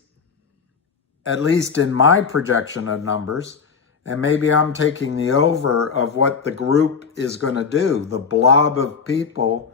in my projection of numbers. And maybe I'm taking the over of what the group is going to do. The blob of people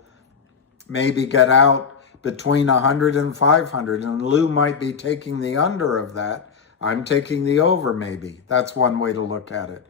maybe get out between 100 and 500. And Lou might be taking the under of that. I'm taking the over maybe. That's one way to look at it.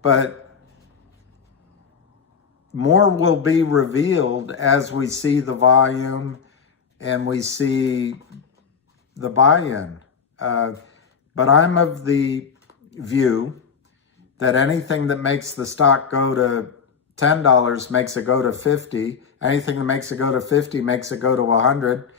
But more will be revealed as we see the volume and we see the buy-in. But I'm of the view that anything that makes the stock go to $10 makes it go to 50. Anything that makes it go to 50 makes it go to 100,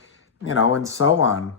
you know, and so on.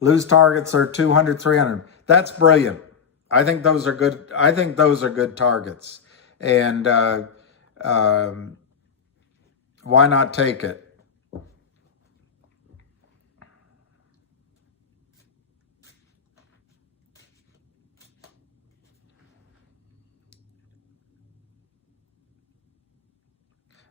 Lose targets are 200, 300. That's brilliant. I think those are good. I think those are good targets. And why not take it?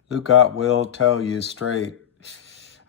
Luca will tell you straight.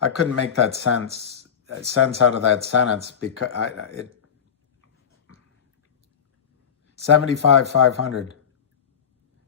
I couldn't make that sense out of that sentence because it 75,500.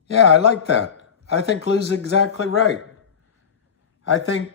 Yeah, I like that. I think Lou's exactly right. I think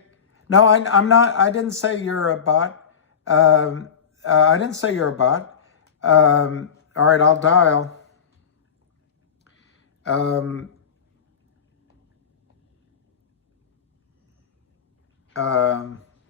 no, I'm not. I didn't say you're a bot. I didn't say you're a bot. All right, I'll dial.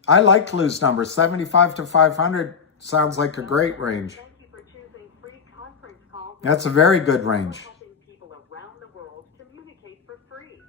I like Lou's number. 75 to 500 sounds like a great range. Thank you for choosing free conference calls. That's a very good range. Helping people around the world communicate for free.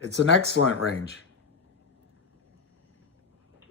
It's an excellent range.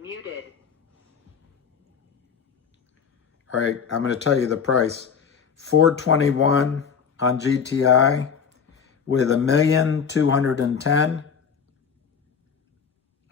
Muted. All right, I'm going to tell you the price. 421 on GTI with 1,210,000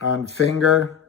on Fenger.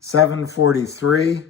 743,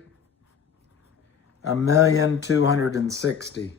1,260,000.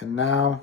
And now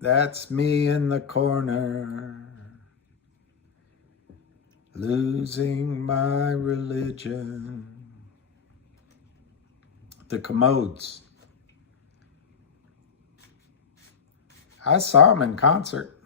that's me in the corner, losing my religion. The Commodes. I saw him in concert.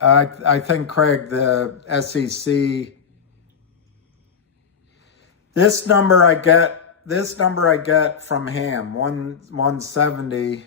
I think, Craig, the SEC, this number I get from Ham, 170.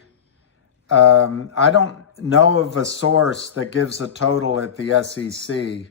I don't know of a source that gives a total at the SEC.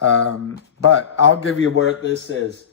But I'll give you where this is.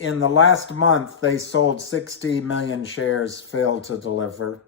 In the last month, they sold 60 million shares, failed to deliver.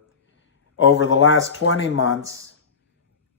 Over the last 20 months,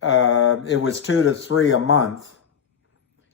it was 2 to 3 a month.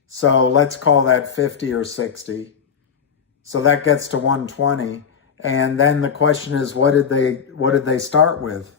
So let's call that 50 or 60. So that gets to 120. And then the question is, what did they start with?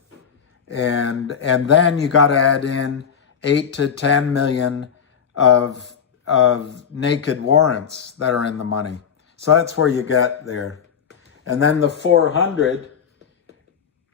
And then you got to add in 8 to 10 million of naked warrants that are in the money. So that's where you get there. And then the 400,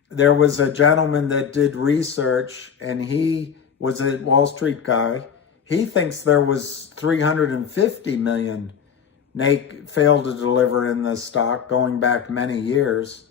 there was a gentleman that did research, and he was a Wall Street guy. He thinks there was 350 million failed to deliver in the stock going back many years.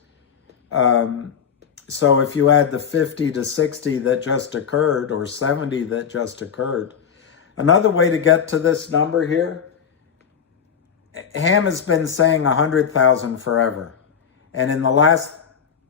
So if you add the 50 to 60 that just occurred, or 70 that just occurred. Another way to get to this number here, Ham has been saying 100,000 forever. And in the last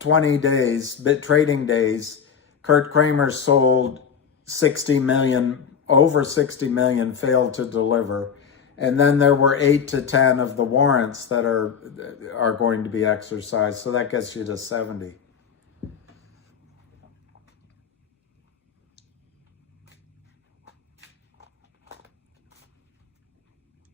20 days, trading days, Kurt Kramer sold 60 million, over 60 million failed to deliver. And then there were 8 to 10 of the warrants that are going to be exercised. So that gets you to 70.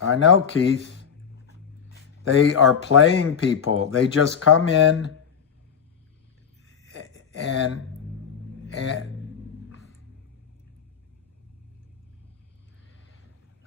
I know, Keith. They are playing people. They just come in and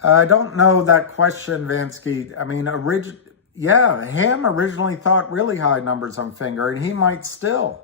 I don't know that question, Vansky. I mean, Ham originally thought really high numbers on Fenger, and he might still.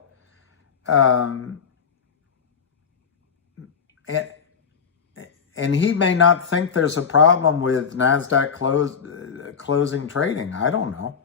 And he may not think there's a problem with NASDAQ closing trading. I don't know.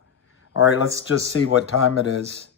All right, let's just see what time it is.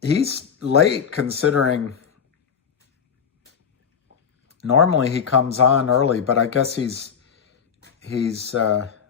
He's late considering normally he comes on early, but I guess he's he's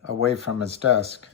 away from his desk.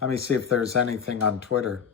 Let me see if there's anything on Twitter.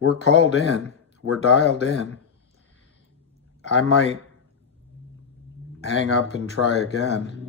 We're called in. We're dialed in. I might hang up and try again.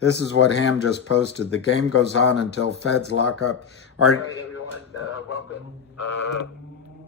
This is what Ham just posted. The game goes on until feds lock up. All right, everyone, welcome.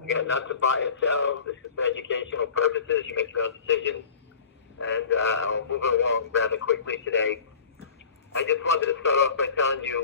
Again, not to buy and sell. This is for educational purposes. You make your own decisions. And I'll move it along rather quickly today. I just wanted to start off by telling you,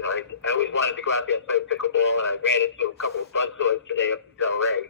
I always wanted to go out there and play pickleball, and I ran into a couple of buzzsaws today up in Delray.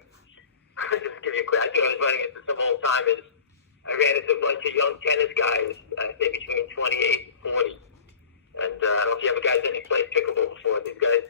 Just to give you a quick, I thought I was running into some old timers. I ran into a bunch of young tennis guys, I think between 28 and 40. And I don't know if you ever guys any played pickleball before. These guys,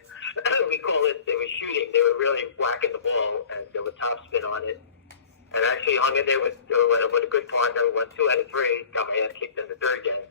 we call it, they were shooting. They were really whacking the ball, and there were topspin on it. And I actually hung in there with a good partner, won 2 out of 3, got my ass kicked in the third game.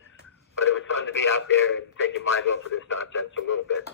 But it was fun to be out there and take your mind off of this nonsense a little bit.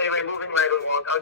Anyway, moving right along, I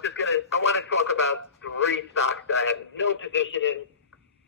want to talk about 3 stocks that I have no position in.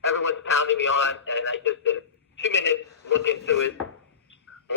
Everyone's pounding me on, and I just did a 2-minute look into it.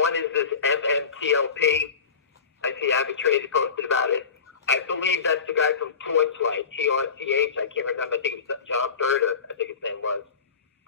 One is this MMTLP. I see Arbitrage posted about it. I believe that's the guy from Torchlight, TRCH. I can't remember. I think it was John Bird, I think his name was.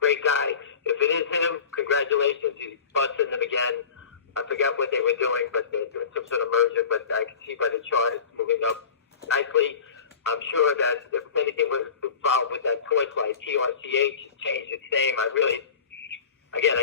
Great guy. If it is him, congratulations. He's busting them again. I forgot what they were doing, but they're doing some sort of merger. But I can see by the chart it's moving up nicely. I'm sure that if anything was involved with that Torchlight, TRCH, changed its name. I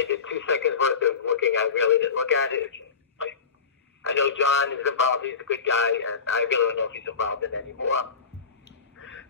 did 2 seconds worth of looking. I really didn't look at it. I know John is involved. He's a good guy, and I really don't know if he's involved in it anymore.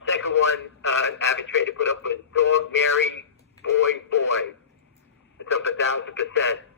Second one, average trader put up with Dog Mary Boy. It's up 1,000%.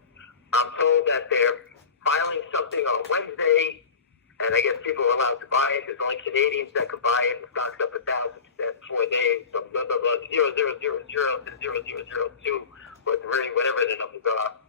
I'm told that they're filing something on Wednesday, and I guess people are allowed to buy it. There's only Canadians that can buy it. The stock's up 1,000% 4 days. So blah, blah, blah, 0,000 to 0,002 or 3, whatever the numbers are.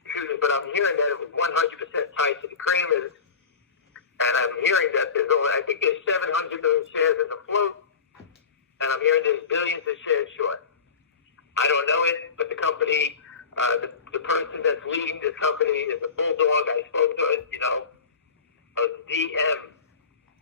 Excuse me, but I'm hearing that it was 100% tied to the Kramers, and I'm hearing that there's only, I think there's 700 million shares in the float, and I'm hearing there's billions of shares short. I don't know it, but the company, the person that's leading this company is a bulldog. I spoke to it, a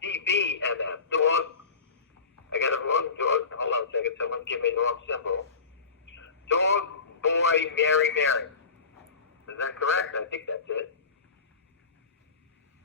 DBMF, dog. I got a wrong dog. Hold on a second. Someone give me the wrong symbol. Dog, boy, Mary. Is that correct? I think that's it.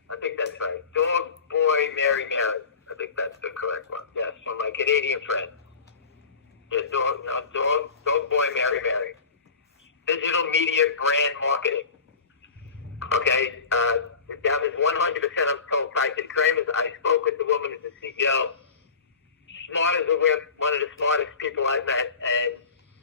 I think that's right. Dog, boy, Mary. I think that's the correct one. Yes, from my Canadian friend. Yeah, dog, boy, Mary. Digital media brand marketing. Okay, that is 100%, I'm told, tied to the Kramers. I spoke with the woman as the CEO. Smart as a whip, one of the smartest people I've met, and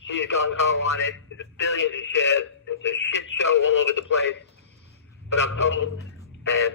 she's gung-ho on it. There's billions of shares. It's a shit show all over the place. But I'm told that,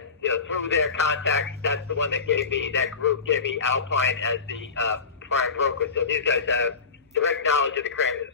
through their contacts, that's the one that group gave me Alpine as the prime broker. So these guys have direct knowledge of the Kramers.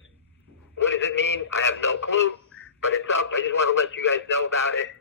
What does it mean? I have no clue, but it's up. I just want to let you guys know about it.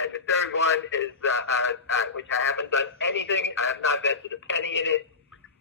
And the third one is, which I haven't done anything. I have not invested a penny in it.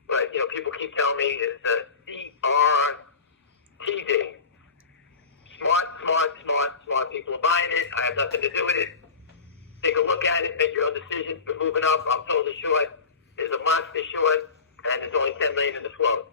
But, people keep telling me is CRTD. Smart people are buying it. I have nothing to do with it. Take a look at it. Make your own decisions. We're moving up. I'm told the short is a monster short, and there's only 10 million in the float.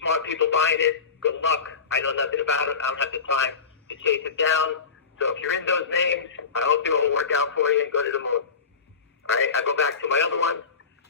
Smart people buying it. Good luck. I know nothing about it. I don't have the time to chase it down. So if you're in those names, I hope it will work out for you and go to the moon. All right, I go back to my other one,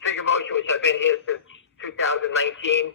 Figure Motion, which I've been here since 2019.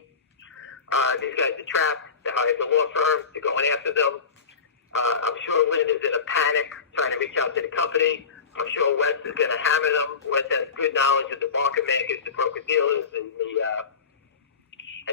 These guys are trapped. They hired the law firm. They're going after them. I'm sure Lynn is in a panic trying to reach out to the company. I'm sure Wes is going to hammer them. Wes has good knowledge of the market makers, the broker-dealers, and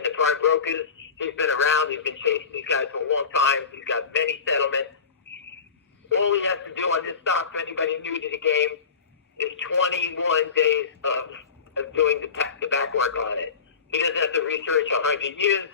the prime brokers. He's been around. He's been chasing these guys for a long time. He's got many settlements. All he has to do on this stock, for anybody new to the game, is 21 days of doing the back work on it. He doesn't have to research 100 years.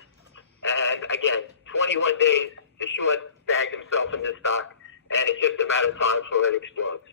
And again, 21 days to short bag himself in this stock. And it's just a matter of time before it explodes.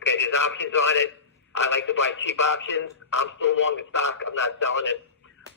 Okay, there's options on it. I like to buy cheap options. I'm still long the stock. I'm not selling it.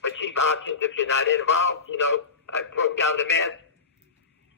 But cheap options, if you're not involved, I broke down the math.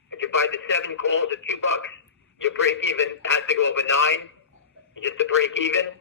If you buy the 7 calls at $2, your break even has to go over 9 just to break even.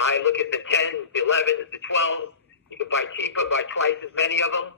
I look at the 10s, the 11s, the 12s. You can buy cheaper, buy twice as many of them.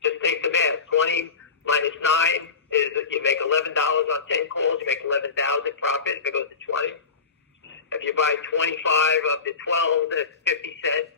Just take the math. 20 minus 9 is you make $11 on 10 calls. You make $11,000 profit if it goes to 20. If you buy 25 of the 12, that's 50 cents.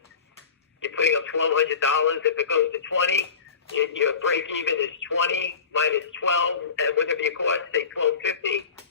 You're putting up $1,200. If it goes to 20, your break even is 20 minus 12, and whatever your cost, say $1,250.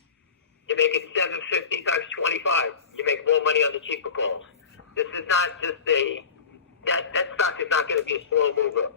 You make it $750 times 25. You make more money on the cheaper calls. This is not just that stock is not going to be a slow mover.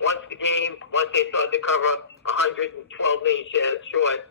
Once they start to cover 112 million shares short,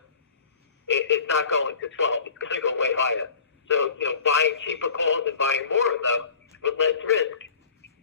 it's not going to 12. It's going to go way higher. So, buying cheaper calls and buying more of them with less risk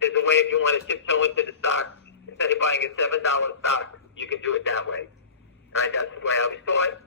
is a way if you want to tiptoe into the stock. Instead of buying a $7 stock, you can do it that way. All right, that's the way I was taught.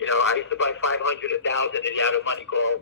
I used to buy 500, 1,000 and you had a money call.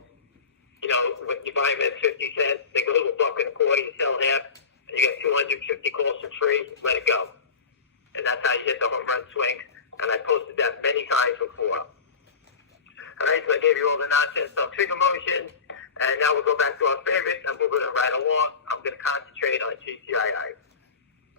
When you buy them at 50 cents, they go to $1.25, you sell half, and you get 250 calls for free, let it go. And that's how you hit the home run swings. And I posted that many times before. All right, so I gave you all the nonsense on trigger motion, and now we'll go back to our favorite. I'm moving it right along. I'm going to concentrate on GTII.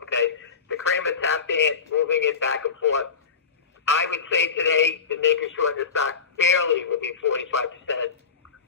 Okay, the Kramer tap dance, moving it back and forth. I would say today, the making sure the stock barely would be 45%.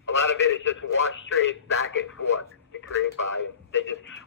A lot of it is just wash trades back and forth to create volume.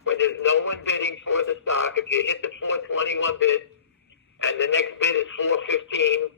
When there's no one bidding for the stock, if you hit the 421 bid, and the next bid is 415,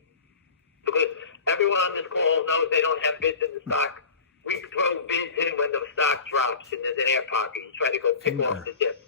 because everyone on this call knows they don't have bids in the stock. We throw bids in when the stock drops and there's an air pocket. You try to go pick off the dip.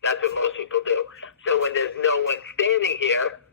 That's what most people do. So when there's no one standing here,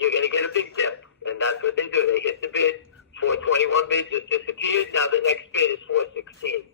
you're going to get a big dip. And that's what they do. They hit the bid. 421 bid just disappeared. Now the next bid is 416.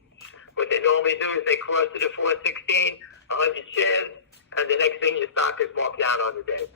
What they normally do is they cross to the 416, 100 shares, and the next thing your stock is marked down on the day.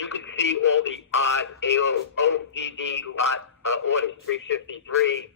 You can see all the odd ODD lot orders, 353.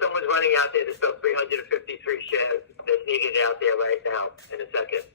Someone's running out there to sell 353 shares that's needed out there right now in a second.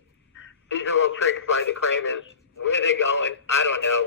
These are all tricks by the Kramers. Where they're going, I don't know.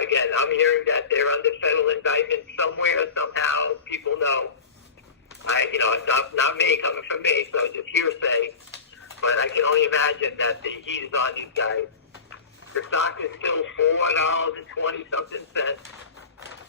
Again, I'm hearing that they're under federal indictment somewhere, somehow. People know. It's not me coming from me, so it's just hearsay. But I can only imagine that the heat is on these guys. The stock is still $4.20-something.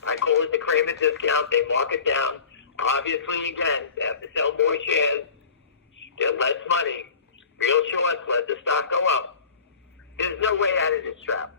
I call it the Kramer discount. They mark it down. Obviously, again, they have to sell more shares, get less money. Real shorts, let the stock go up. There's no way out of this trap.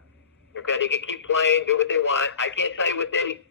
Okay, they can keep playing, do what they want. I can't tell you what the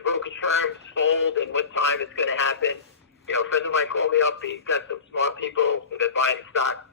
brokerage firms fold and what time it's going to happen. A friend of mine called me up. He's got some smart people that are buying stock,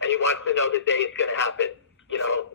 and he wants to know the day it's going to happen.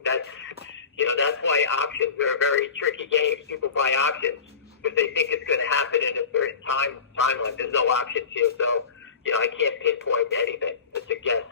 That's why options are a very tricky game. People buy options because they think it's going to happen in a certain timeline. There's no options here, so I can't pinpoint anything. It's a guess.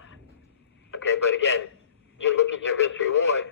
Okay, but again, you look at your risk reward.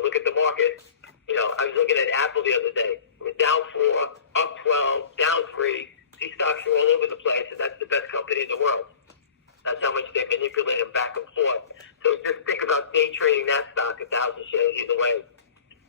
Look at the market. I was looking at Apple the other day. It was down 4, up 12, down 3. These stocks are all over the place, and that's the best company in the world. That's how much they manipulate them back and forth. So just think about day trading that stock, 1,000 shares either way.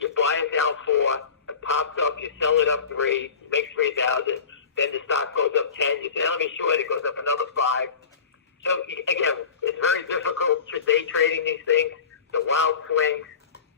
You buy it down 4, it pops up, you sell it up 3, you make 3,000, then the stock goes up 10. You say, let me short, it goes up another 5. So again, it's very difficult for day trading these things, the wild swings.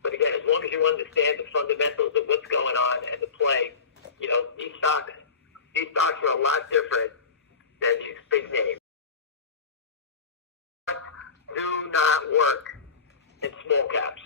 But again, as long as you understand the fundamentals of what's going on and the play, these stocks are a lot different than these big names. Do not work in small caps.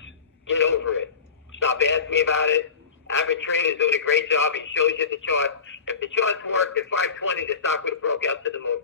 Get over it. Stop asking me about it. Average Trader is doing a great job. He shows you the chart. If the charts worked at 520, the stock would have broke out to the moon.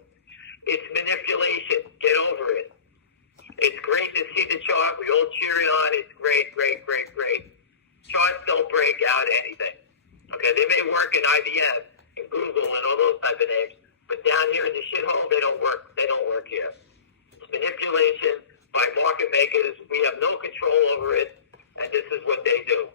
It's manipulation. Get over it. It's great to see the chart. We all cheer it on. It's great, great, great, great. Charts don't break out anything. Okay, they may work in IBM and Google and all those type of names, but down here in the shithole, they don't work. They don't work here. It's manipulation by market makers. We have no control over it, and this is what they do.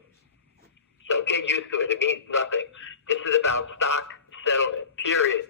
So get used to it. It means nothing. This is about stock settlement, period.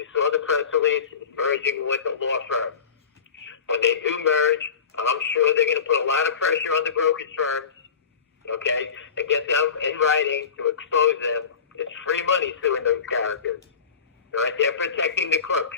You saw the press release, it's merging with a law firm. When they do merge, I'm sure they're going to put a lot of pressure on the brokerage firms, okay, and get them in writing to expose them. It's free money suing those characters. All right, they're protecting the crooks.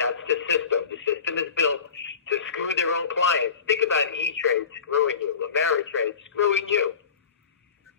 That's the system. The system is built to screw their own clients. Think about E-Trade screwing you, Ameritrade screwing you.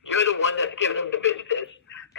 You're the one that's giving them the business,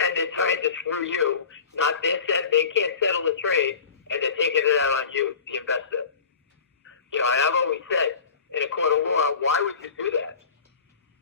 and they're trying to screw you. Not they can't settle the trade, and they're taking it out on you, the investor. You know, and I've always said, in a court of law, why would you do that?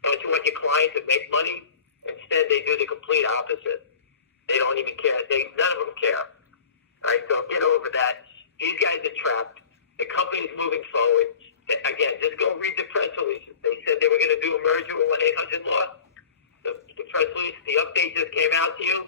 Don't you want your client to make money? Instead, they do the complete opposite. They don't even care. None of them care. All right, so get over that. These guys are trapped. The company's moving forward. Again, just go read the press releases. They said they were going to do a merger with 1-800 Law. The press release, the update just came out to you.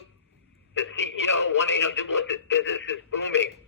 The CEO of 1-800 Law says business is booming.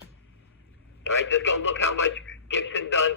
All right, just go look how much Gibson Dunn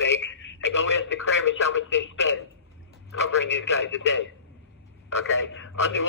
makes, and go ask the Kramers how much they spend covering these guys a day. Okay, under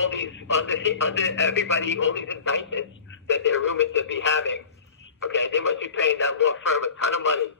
everybody, all these indictments that they're rumored to be having. Okay, they must be paying that law firm a ton of money.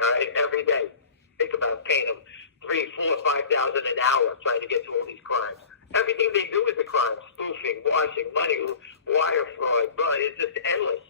All right, every day. Think about paying them $3,000, $4,000, $5,000 an hour trying to get to all these crimes. Everything they do is a crime: spoofing, washing money, wire fraud, but it's just endless.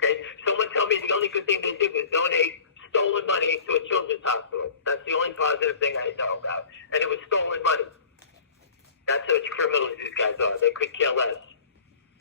Okay, someone tell me the only good thing they did was donate stolen money to a children's hospital. That's the only positive thing I know about, and it was stolen money. That's how much criminals these guys are. They could care less.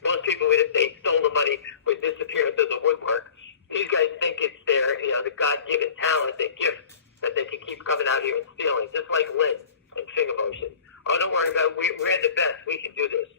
Most people, if they stole the money, would disappear into the woodwork. These guys think it's their, the God-given talent, their gift, that they can keep coming out here and stealing, just like Lynn and Finger Motion. Oh, don't worry about it. We're the best. We can do this.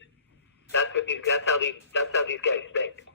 That's how these guys think.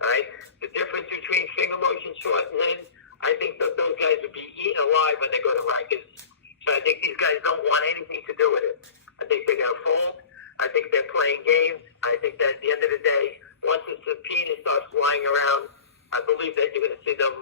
All right. The difference between Finger Motion, Short, and Lynn, I think that those guys would be eaten alive when they go to Rikers. So I think these guys don't want anything to do with it. I think they're going to fold. I think they're playing games. I think that at the end of the day, once the subpoena starts flying around, I believe that you're going to see them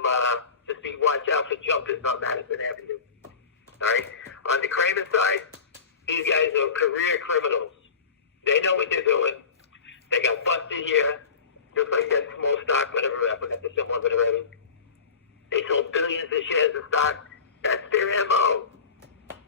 just be watch out for jumpers on Madison Avenue. All right? On the Kramer side, these guys are career criminals. They know what they're doing. They got busted here, just like that small stock, whatever, I forgot the symbol of it already. They sold billions of shares of stock. That's their MO.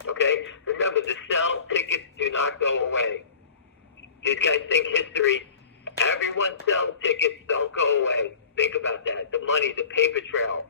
Okay? Remember, the sell tickets do not go away. These guys think history. Everyone sells tickets, don't go away. Think about that. The money, the paper trail,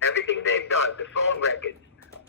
everything they've done, the phone records,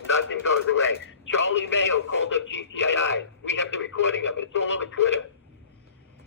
nothing goes away. Charlie Mayo called up GTII. We have the recording of it. It's all over Twitter.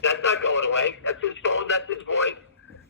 That's not going away. That's his phone. That's his voice.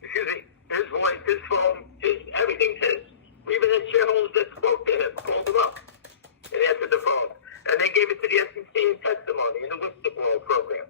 Excuse me. His voice, his phone, everything's his. We even had shareholders that spoke to him, called him up, and answered the phone. And they gave it to the SEC in testimony in the whistleblower program.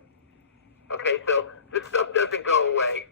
Okay, so this stuff doesn't go away.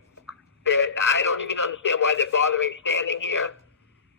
I don't even understand why they're bothering standing here.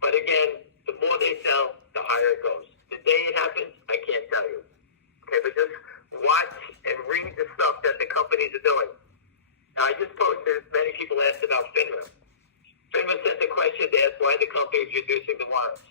But again, the more they sell, the higher it goes. The day it happens, I can't tell you. Okay, but just watch and read the stuff that the companies are doing. Now, I just posted, many people asked about FINRA. FINRA sent a question to ask why the company is reducing the warrants.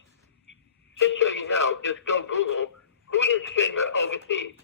Just so you know, just go Google, who does FINRA oversee?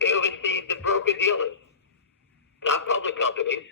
They oversee the broker-dealers, not public companies.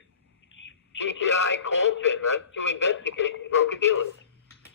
GTI called FINRA to investigate the broker-dealers.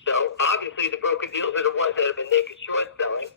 So, obviously, the broker-dealers are the ones that have been naked short selling.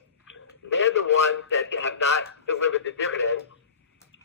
They're the ones that have not delivered the dividends.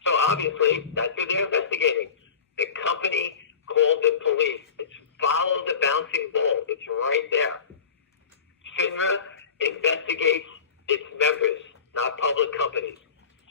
So, obviously, that's who they're investigating. The company called the police. It's follow the bouncing ball. It's right there. FINRA investigates its members, not public companies.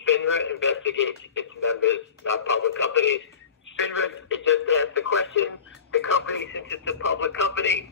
FINRA investigates its members, not public companies. FINRA, it just asked the question, the company, since it's a public company,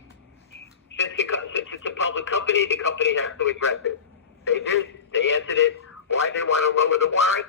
since it's a public company, the company has to address it. They did. They answered it. Why they want to lower the warrant?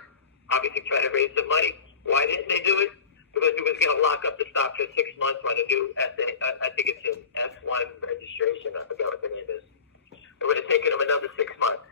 Obviously trying to raise some money. Why didn't they do it? Because it was going to lock up the stock for 6 months on a new, I think it's an S1 registration. I forget what the name is. It would have taken them another 6 months.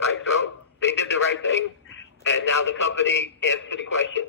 Right? So they did the right thing, and now the company answered the question.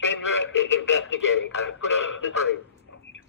FINRA is investigating. I put up the screen.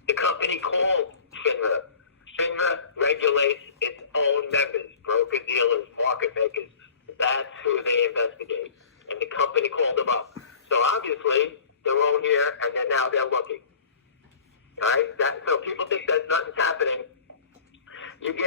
The company called FINRA. FINRA regulates its own members, broker-dealers, market makers. That's who they investigate. And the company called them up. So obviously, they're all here, and then now they're looking.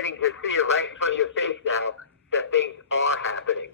beginning to see it right in front of your face now that things are happening.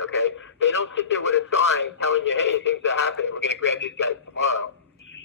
Okay? They don't sit there with a sign telling you, hey, things are happening. We're going to grab these guys tomorrow.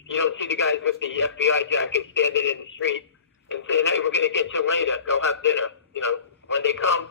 You don't see the guys with the FBI jackets standing in the street and saying, hey, we're going to get you later. Go have dinner. You know, when they come,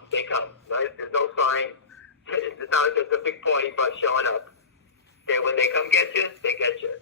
right? There's no sign. It's not just a big party bus showing up. Okay, when they come get you, they get you.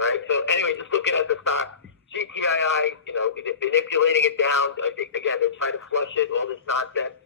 Right? So anyway, just looking at the stock, GTII, you know, they're manipulating it down. I think, again, they're trying to flush it, all this nonsense.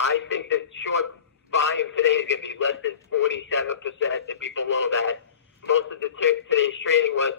I think that short volume today is going to be less than 47%, and be below that. Most of today's trading was,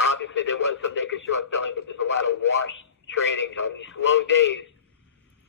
obviously there was some naked short selling, but there's a lot of wash trading. On these slow days,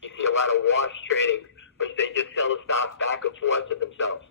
you see a lot of wash trading, which they just sell the stock back and forth to themselves.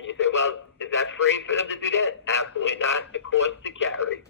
And you say, well, is that free for them to do that? Absolutely not. The cost to carry,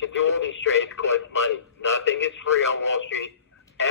to do all these trades costs money. Nothing is free on Wall Street.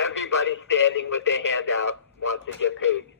Everybody standing with their hand out wants to get paid.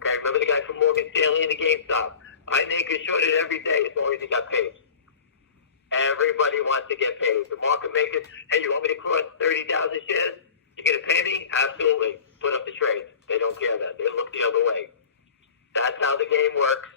Okay, remember the guy from Morgan Stanley and the GameStop? I naked shorted every day as long as he got paid. Everybody wants to get paid. The market makers, hey, you want me to cross 30,000 shares? You going to pay me? Absolutely. Put up the trade. They don't care that. They look the other way. That's how the game works,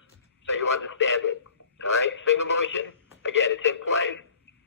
so you understand it. All right? Finger motion, again, it's in play.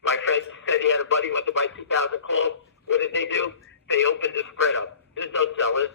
My friend said he had a buddy who went to buy 2,000 calls. What did they do? They opened the spread up. There's no sellers.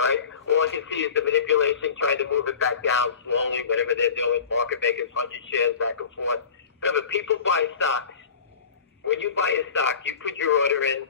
All right? All I can see is the manipulation, trying to move it back down slowly, whatever they're doing. Market makers, 100 shares back and forth. Remember, people buy stocks. When you buy a stock, you put your order in.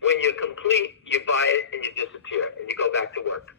When you're complete, you buy it and you disappear and you go back to work.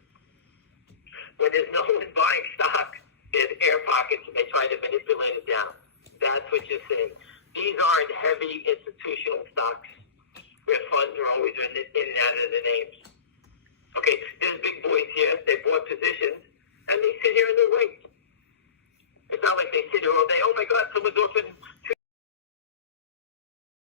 When there's no one buying stock, there's air pockets and they try to manipulate it down. That's what you're seeing. These aren't heavy institutional stocks where funds are always in and out of the names. Okay, there's big boys here. They bought positions and they sit here and they wait. It's not like they sit here all day. Oh my God, someone's offering.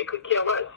They could care less.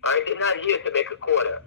All right, they're not here to make a quarter.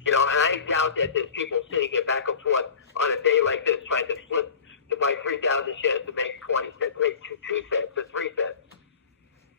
You know, and I doubt that there's people sitting here back and forth on a day like this trying to flip to buy 3,000 shares to make 20 cents, make 2 cents or 3 cents.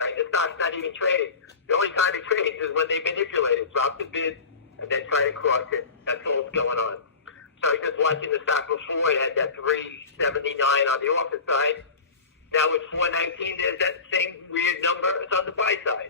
Right? The stock's not even trading. The only time it trades is when they manipulate it, drop the bid, and then try to cross it. That's all that's going on. So I was just watching the stock before. It had that 379 on the offer side. Now with 419, there's that same weird number. It's on the buy side.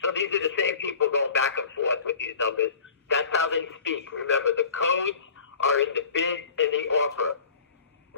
So these are the same people going back and forth with these numbers. That's how they speak. Remember, the codes are in the bid and the offer.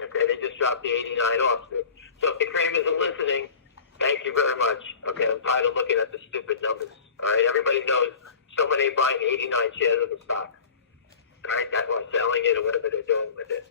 Okay, they just dropped the 89 off it. So if the Kramers are listening, thank you very much. Okay, I'm tired of looking at the stupid numbers. All right, everybody knows someone ain't buying 89 shares of the stock. All right, that's why selling it or whatever they're doing with it.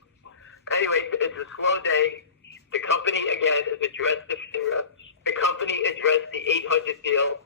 Anyway, it's a slow day. The company, again, has addressed the FINRA. The company addressed the 800 deal.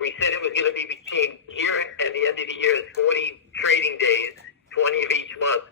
We said it was going to be between here and the end of the year is 40 trading days, 20 of each month.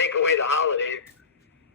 Take away the holidays,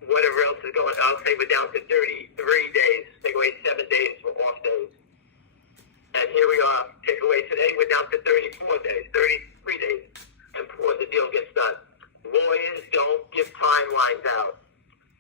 whatever else is going on. I'll say we're down to 33 days. Take away 7 days for off days. And here we are. Take away today, we're down to 34 days, 33 days. And before the deal gets done. Lawyers don't give timelines out.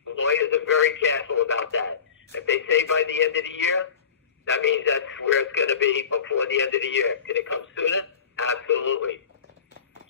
Lawyers are very careful about that. If they say by the end of the year, that means that's where it's going to be before the end of the year. Can it come sooner? Absolutely.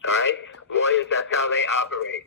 All right? Lawyers, that's how they operate.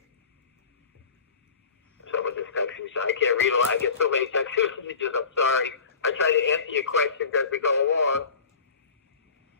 Someone just texted me, so I can't read a lot. I get so many text messages. I'm sorry. I try to answer your questions as we go along.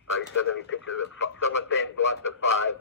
I sent me pictures of someone saying lost to 5.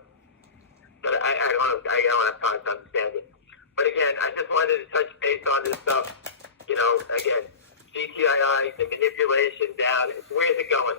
But I don't have time to understand it. But again, I just wanted to touch base on this stuff. You know, again, GTII, the manipulation down, where's it going?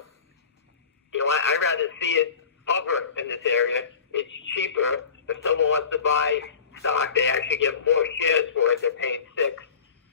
You know, I'd rather see it hover in this area. It's cheaper. If someone wants to buy stock, they actually get more shares for it. They're paying 6.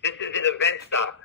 This is an event stock.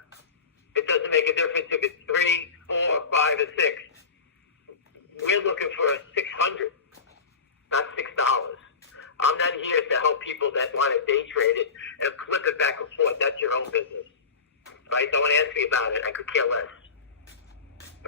It doesn't make a difference if it's 3, 4, 5, or 6. We're looking for a 600, not $6. I'm not here to help people that want to day trade it and flip it back and forth. That's your own business. Right? Don't ask me about it. I could care less.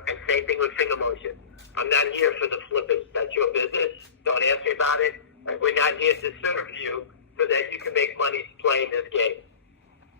And same thing with finger motion. I'm not here for the flippers. That's your business. Don't ask me about it. Right? We're not here to serve you so that you can make money playing this game.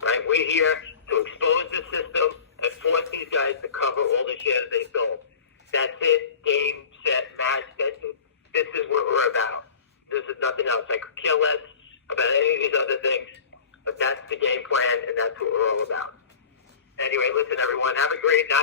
Right? We're here to expose the system and force these guys to cover all the shares they sold. That's it. Game, set, match.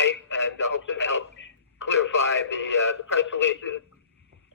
tonight, and hopefully to help clarify the press releases.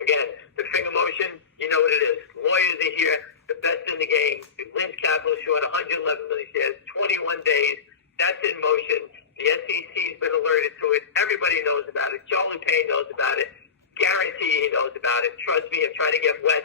Again, the finger motion, you know what it is. Lawyers are here, the best in the game. Lynch Capital short 111 million shares, 21 days. That's in motion. The SEC's been alerted to it. Everybody knows about it. GTIILIVE knows about it. Guarantee he knows about it. Trust me, I'm trying to get Wes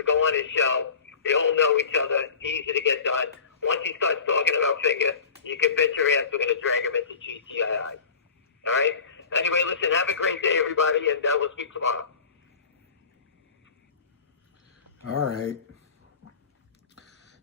to go on his show. They all know each other. It's easy to get done. Once he starts talking about Fenger, you can bet your ass we're going to drag him into GTII. All right? Anyway, listen, have a great day, everybody, and we'll speak tomorrow. All right.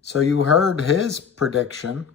So you heard his prediction.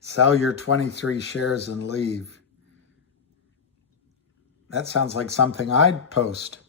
Sell your 23 shares and leave. That sounds like something I'd post.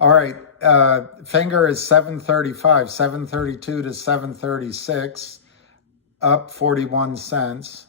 All right. Fenger is 735, 732 to 736, up 41 cents.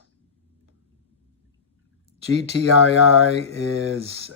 GTII is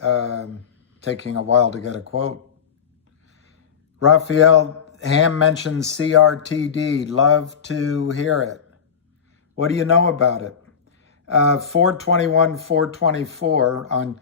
taking a while to get a quote. Raphael Ham mentioned CRTD. Love to hear it. What do you know about it? 421, 424 on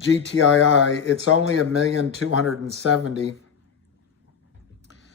GTII. It's only 1,270,000.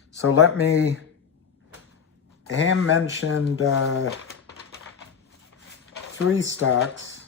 So let me. Ham mentioned 3 stocks.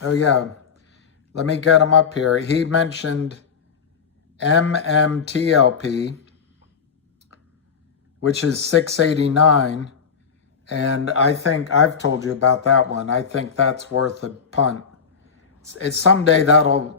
Oh yeah, let me get them up here. He mentioned MMTLP, which is 689, and I think I've told you about that one. I think that's worth a punt. It's someday they'll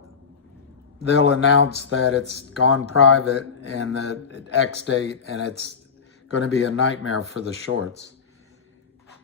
announce that it's gone private and the X date, and it's going to be a nightmare for the shorts,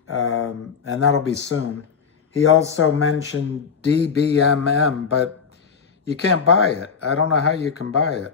and that'll be soon. He also mentioned DBMM, but you can't buy it. I don't know how you can buy it.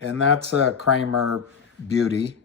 And that's a Kramer beauty.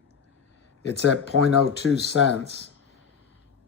It's at 0.02 cents,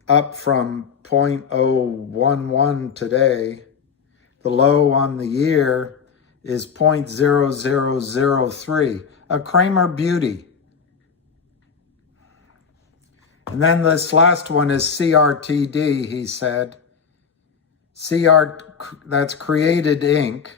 up from 0.011 today. The low on the year is 0.0003, a Kramer beauty. And then this last one is CRTD, he said. That's Created Inc.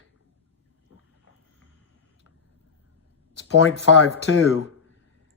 It's 0.52.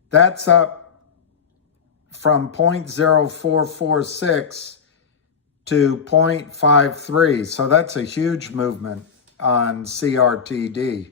That's up from 0.0446 to 0.53. So that's a huge movement on CRTD.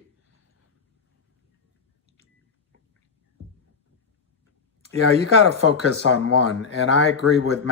Yeah, you got to focus on one. And I agree with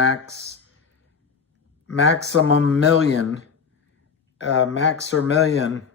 Maximum Million, Max or Million.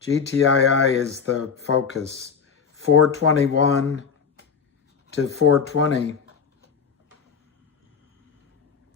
GTII is the focus. 421 to 420.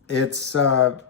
It's half.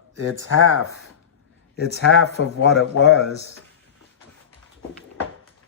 It's half of what it was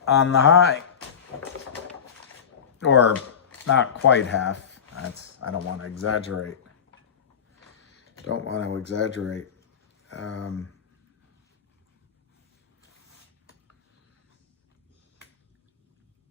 on the high. Or not quite half. I don't want to exaggerate.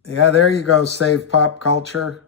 Yeah, there you go, Save Pop Culture.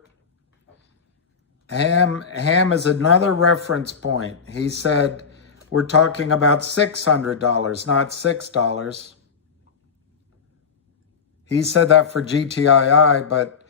Ham is another reference point. He said, we're talking about $600, not $6. He said that for GTII, but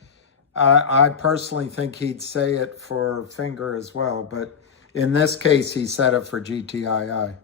I personally think he'd say it for Fenger as well. But in this case, he said it for GTII.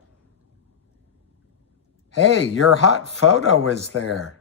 Hey, your hot photo is there.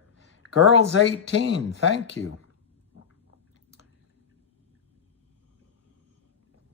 Girls 18, thank you.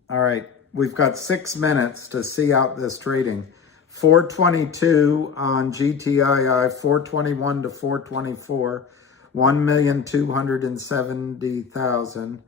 All right, we've got 6 minutes to see out this trading. 422 on GTII, 421 to 424, 1,270,000.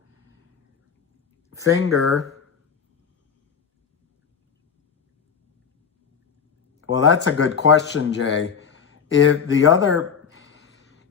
Fenger. Well, that's a good question, Jay. If the other,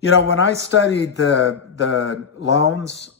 when I studied the loans,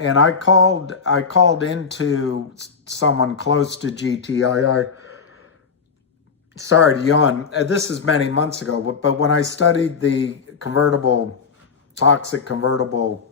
and I called into someone close to GTII. Sorry to yawn. This is many months ago, but when I studied the convertible toxic convertible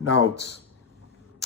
notes,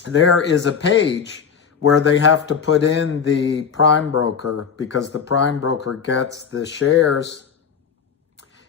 there is a page where they have to put in the prime broker, because the prime broker gets the shares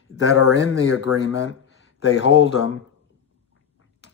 that are in the agreement. They hold them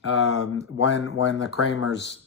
when the Kramers,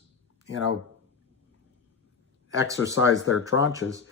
exercise their tranches.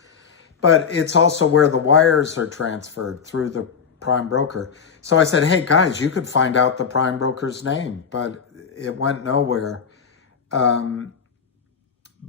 But it's also where the wires are transferred through the prime broker. So I said, hey guys, you could find out the prime broker's name, but it went nowhere.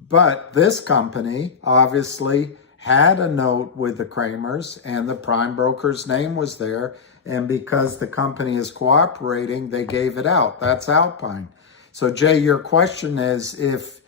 But this company obviously had a note with the Kramers, and the prime broker's name was there. And because the company is cooperating, they gave it out. That's Alpine. So Jay, your question is, if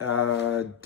DBMM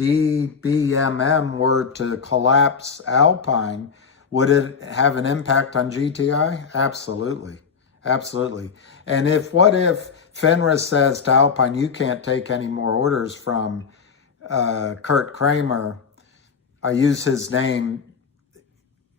were to collapse Alpine, would it have an impact on GTI? Absolutely. Absolutely. And what if Fenris says to Alpine, you can't take any more orders from Kurt Kramer? I use his name.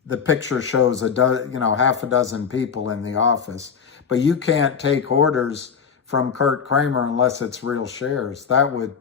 The picture shows half a dozen people in the office, but you can't take orders from Kurt Kramer unless it's real shares. That would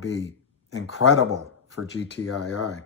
be incredible for GTII.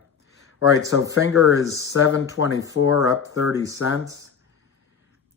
All right, so Fenger is 724, up 30 cents.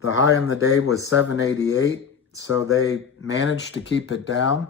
The high in the day was 788, so they managed to keep it down.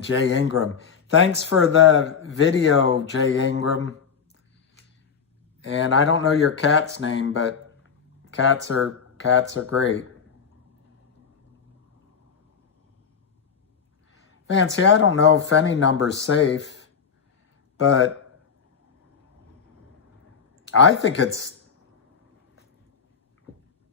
Jay Ingram. Thanks for the video, Jay Ingram. And I don't know your cat's name, but cats are great. Fancy, I don't know if any number's safe, but I think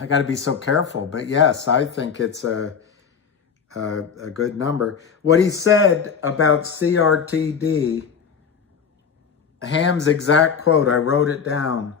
I got to be so careful, but yes, I think it's a good number. What he said about CRTD, Ham's exact quote, I wrote it down: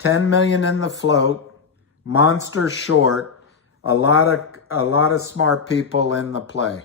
10 million in the float, monster short, a lot of smart people in the play.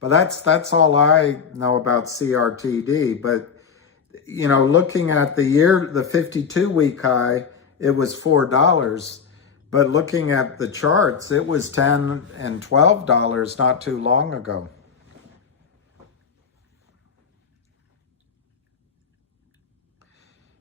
But that's all I know about CRTD. But looking at the 52-week high, it was $4. But looking at the charts, it was $10 and $12 not too long ago.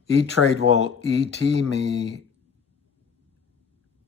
E-Trade will ET me,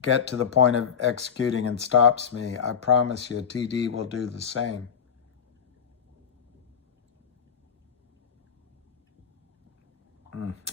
get to the point of executing, and stops me. I promise you, TD will do the same.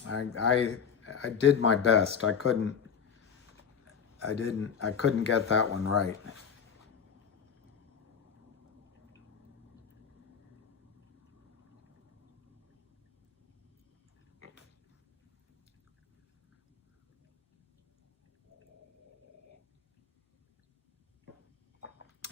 I did my best. I couldn't get that one right.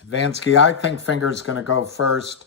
Vansky, I think Fenger's going to go first.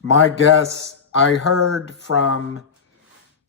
My guess, I heard from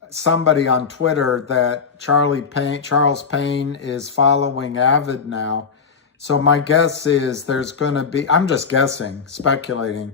somebody on Twitter that Charles Payne is following Avid now. So my guess is there's going to be, I'm just guessing, speculating,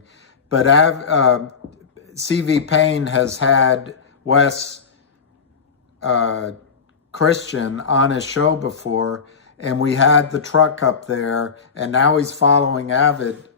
but CVPayne has had Wes Christian on his show before, and we had the truck up there, and now he's following Avid.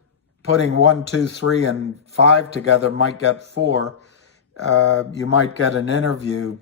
Putting 1, 2, 3, and 5 together might get 4. You might get an interview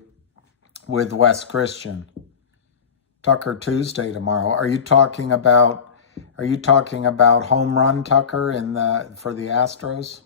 with Wes Christian. Tucker Tuesday tomorrow. Are you talking about home run Tucker for the Astros?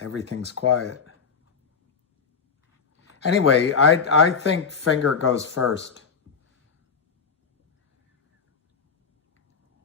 Everything's quiet. Anyway, I think Fenger goes first.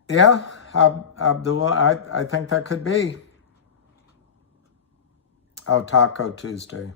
Yeah, Abdullah, I think that could be. Oh, Taco Tuesday.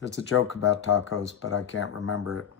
There's a joke about tacos, but I can't remember it.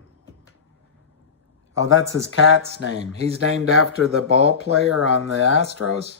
Oh, that's his cat's name. He's named after the ball player on the Astros.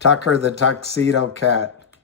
Tucker the Tuxedo Cat.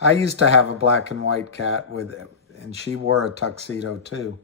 I used to have a black and white cat and she wore a tuxedo too.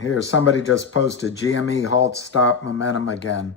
Here, somebody just posted GME halt stop momentum again.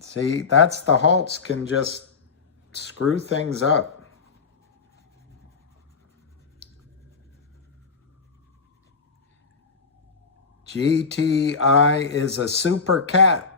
See, that's the halts can just screw things up. GTI is a super cat.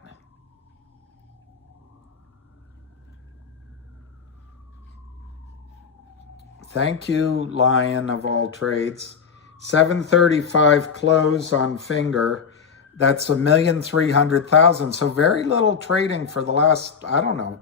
Thank you, Lion of all trades. 735 close on Fenger. That's 1,300,000. So very little trading for the last, I don't know,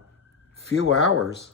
few hours.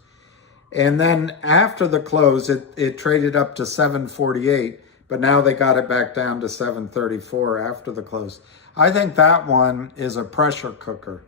And then after the close, it traded up to 748, but now they got it back down to 734 after the close. I think that one is a pressure cooker.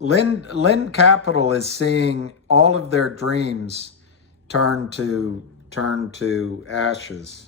Lind Capital is seeing all of their dreams turn to ashes.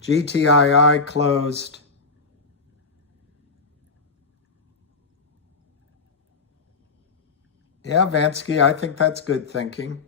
GTII closed. Yeah, Vansky, I think that's good thinking.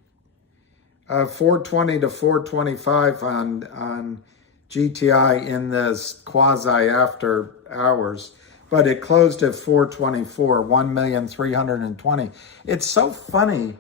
420 to 425 on GTI in this quasi after hours, but it closed at 424, 1,320,000. It's so funny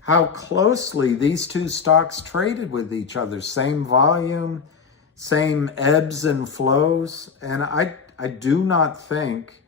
how closely these two stocks traded with each other. Same volume, same ebbs and flows. And I do not think,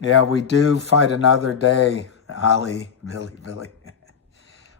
yeah, we do fight another day, Ali, Billy.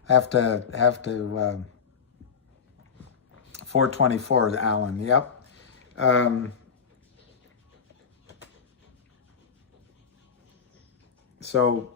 Have to 424, Alan, yep. So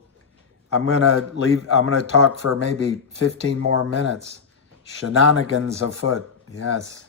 I'm gonna talk for maybe 15 more minutes. Shenanigans afoot, yes.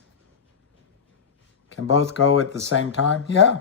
Can both go at the same time? Yeah.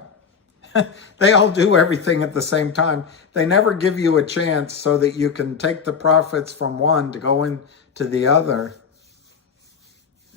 They all do everything at the same time. They never give you a chance so that you can take the profits from one to go into the other.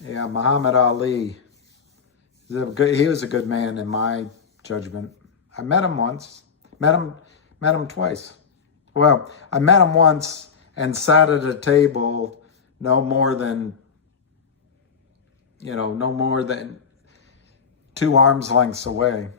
Yeah, Muhammad Ali. He was a good man in my judgment. I met him once. Met him twice. Well, I met him once and sat at a table no more than 2 arms lengths away.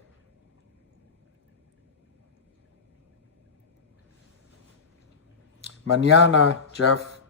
Mañana, Jeff.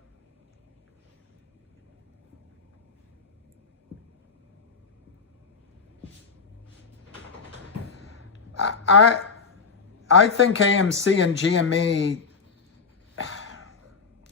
I think AMC and GME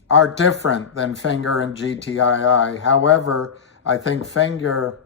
are different than Fenger and GTII. However, I think Fenger,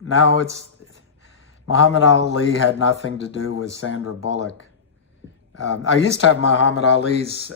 now it's, Muhammad Ali had nothing to do with Sandra Bullock. I used to have Muhammad Ali's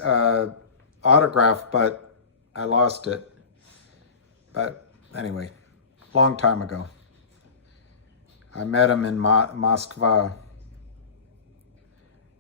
autograph, but I lost it. But anyway, long time ago. I met him in Moscow.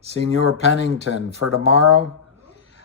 Senor Pennington, for tomorrow,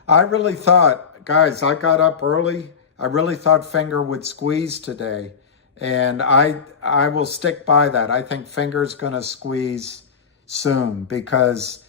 I really thought, guys, I got up early. I really thought Fenger would squeeze today. And I will stick by that. I think Fenger's going to squeeze soon because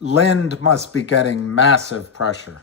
Lind must be getting massive pressure.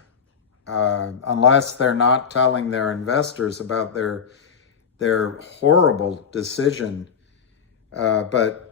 Unless they're not telling their investors about their horrible decision. But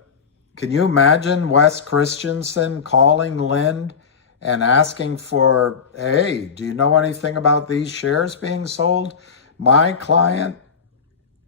can you imagine Wes Christensen calling Lind and asking for, hey, do you know anything about these shares being sold? My client,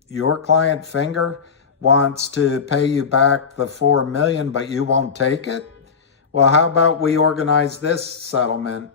your client Fenger, wants to pay you back the $4 million, but you won't take it? Well, how about we organize this settlement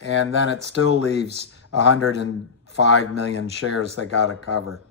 and then it still leaves 105 million shares they got to cover.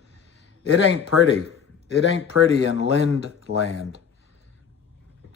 It ain't pretty. It ain't pretty in Lind land.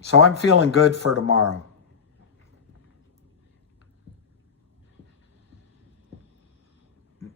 So I'm feeling good for tomorrow.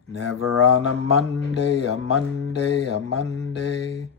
Never on a Monday, a Monday, a Monday.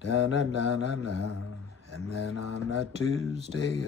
Da-na-na-na-na. And then on a Tuesday.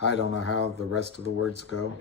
I don't know how the rest of the words go.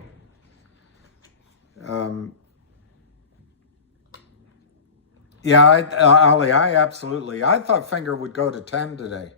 Yeah, Ali, I thought Fenger would go to 10 today.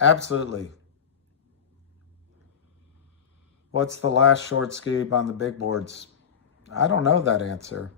Absolutely. What's the last short skew on the big boards? I don't know that answer.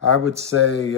I would say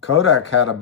Kodak had a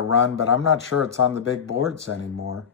run, but I'm not sure it's on the big boards anymore.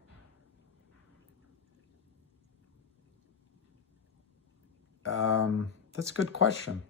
That's a good question.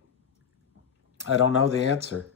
I don't know the answer.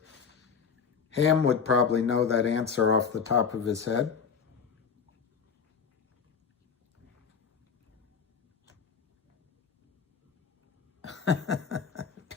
Ham would probably know that answer off the top of his head.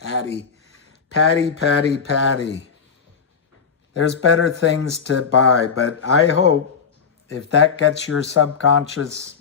Patty. There's better things to buy, but I hope if that gets your subconscious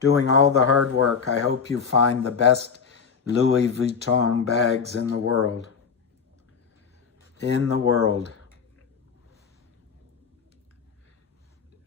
doing all the hard work, I hope you find the best Louis Vuitton bags in the world.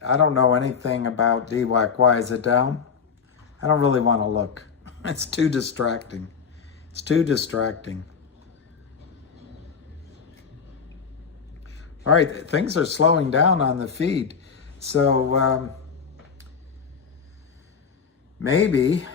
I don't know anything about DWAC. Why is it down? I don't really want to look. It's too distracting. All right, things are slowing down on the feed. So maybe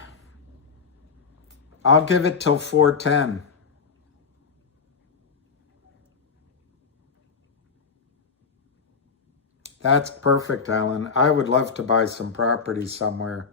I'll give it till 410. That's perfect, Alan. I would love to buy some property somewhere.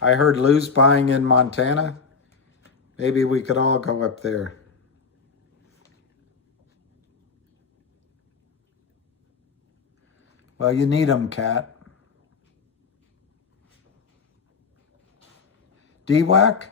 I heard Lou's buying in Montana. Maybe we could all go up there. Well, you need them, Kat. DWAC?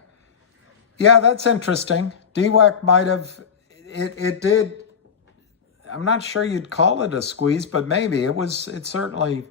Yeah, that's interesting. DWAC might have, it did, I'm not sure you'd call it a squeeze, but maybe it certainly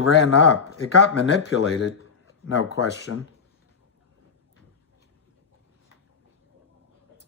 ran up. It got manipulated, no question.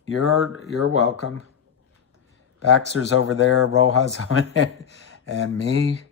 You're welcome. Baxter's over there, Rojas over there, and me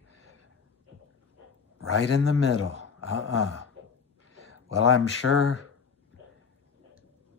right in the middle. Well, I'm sure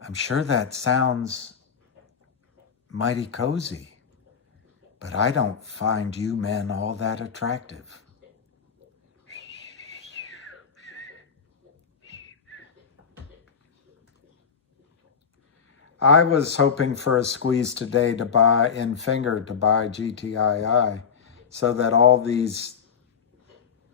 that sounds mighty cozy, but I don't find you men all that attractive. I was hoping for a squeeze today to buy in Fenger to buy GTII, so that all these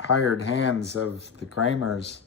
hired hands of the Kramers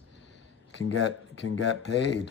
can get paid.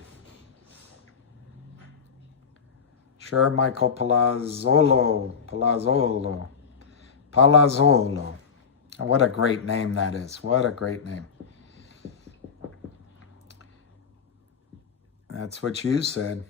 Sure, Michael Palazzolo. What a great name that is. What a great name. That's what you said.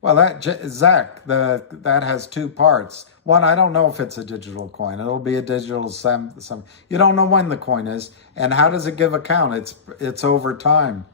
Well, Zach, that has two parts. One, I don't know if it's a digital coin. It'll be a digital some. You don't know when the coin is, and how does it give account? It's over time.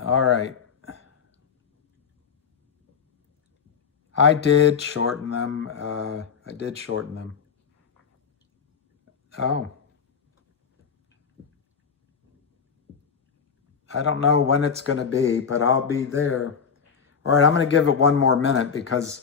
All right. I did shorten them. Oh. I don't know when it's going to be, but I'll be there. All right, I'm going to give it one more minute because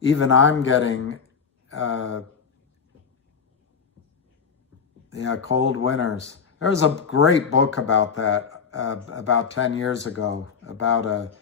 even I'm getting cold winters. There was a great book about that about 10 years ago, about a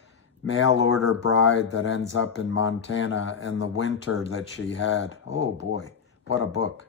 mail order bride that ends up in Montana and the winter that she had. Oh boy, what a book.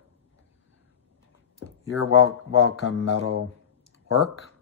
You're welcome, Metal Work.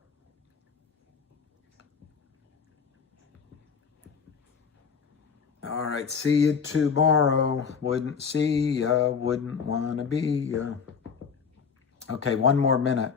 All right, see you tomorrow. Wouldn't see ya, wouldn't want to be ya. Okay, one more minute.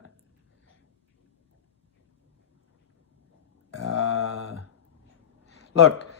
Look,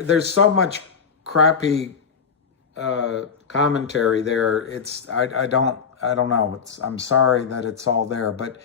there's so much crappy commentary there. I don't know. I'm sorry that it's all there, but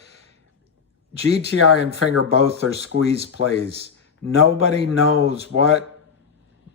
GTI and Fenger both are squeeze plays. Nobody knows what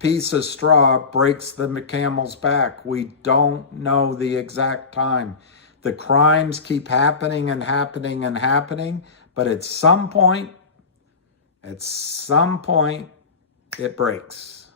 piece of straw breaks the camel's back. We don't know the exact time. The crimes keep happening and happening and happening, but at some point, it breaks.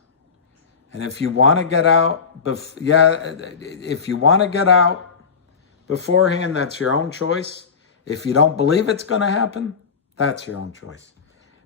And if you want to get out, if you want to get out beforehand, that's your own choice. If you don't believe it's going to happen, that's your own choice.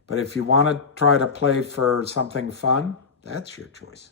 But if you want to try to play for something fun, that's your choice.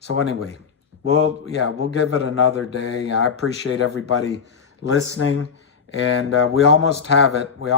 So anyway, we'll give it another day. I appreciate everybody listening, and we almost have it. It's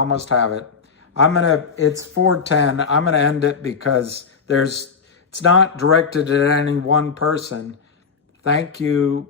4:10. I'm gonna end it because it's not directed at any one person. Thank you,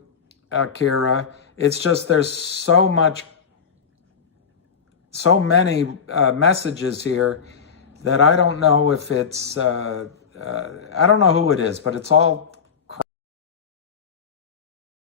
Kira. It's just there's so many messages here that I don't know if it's, I don't know who it is, but it's all crap.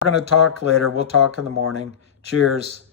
We're going to talk later. We'll talk in the morning. Cheers.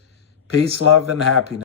Peace, love, and happiness.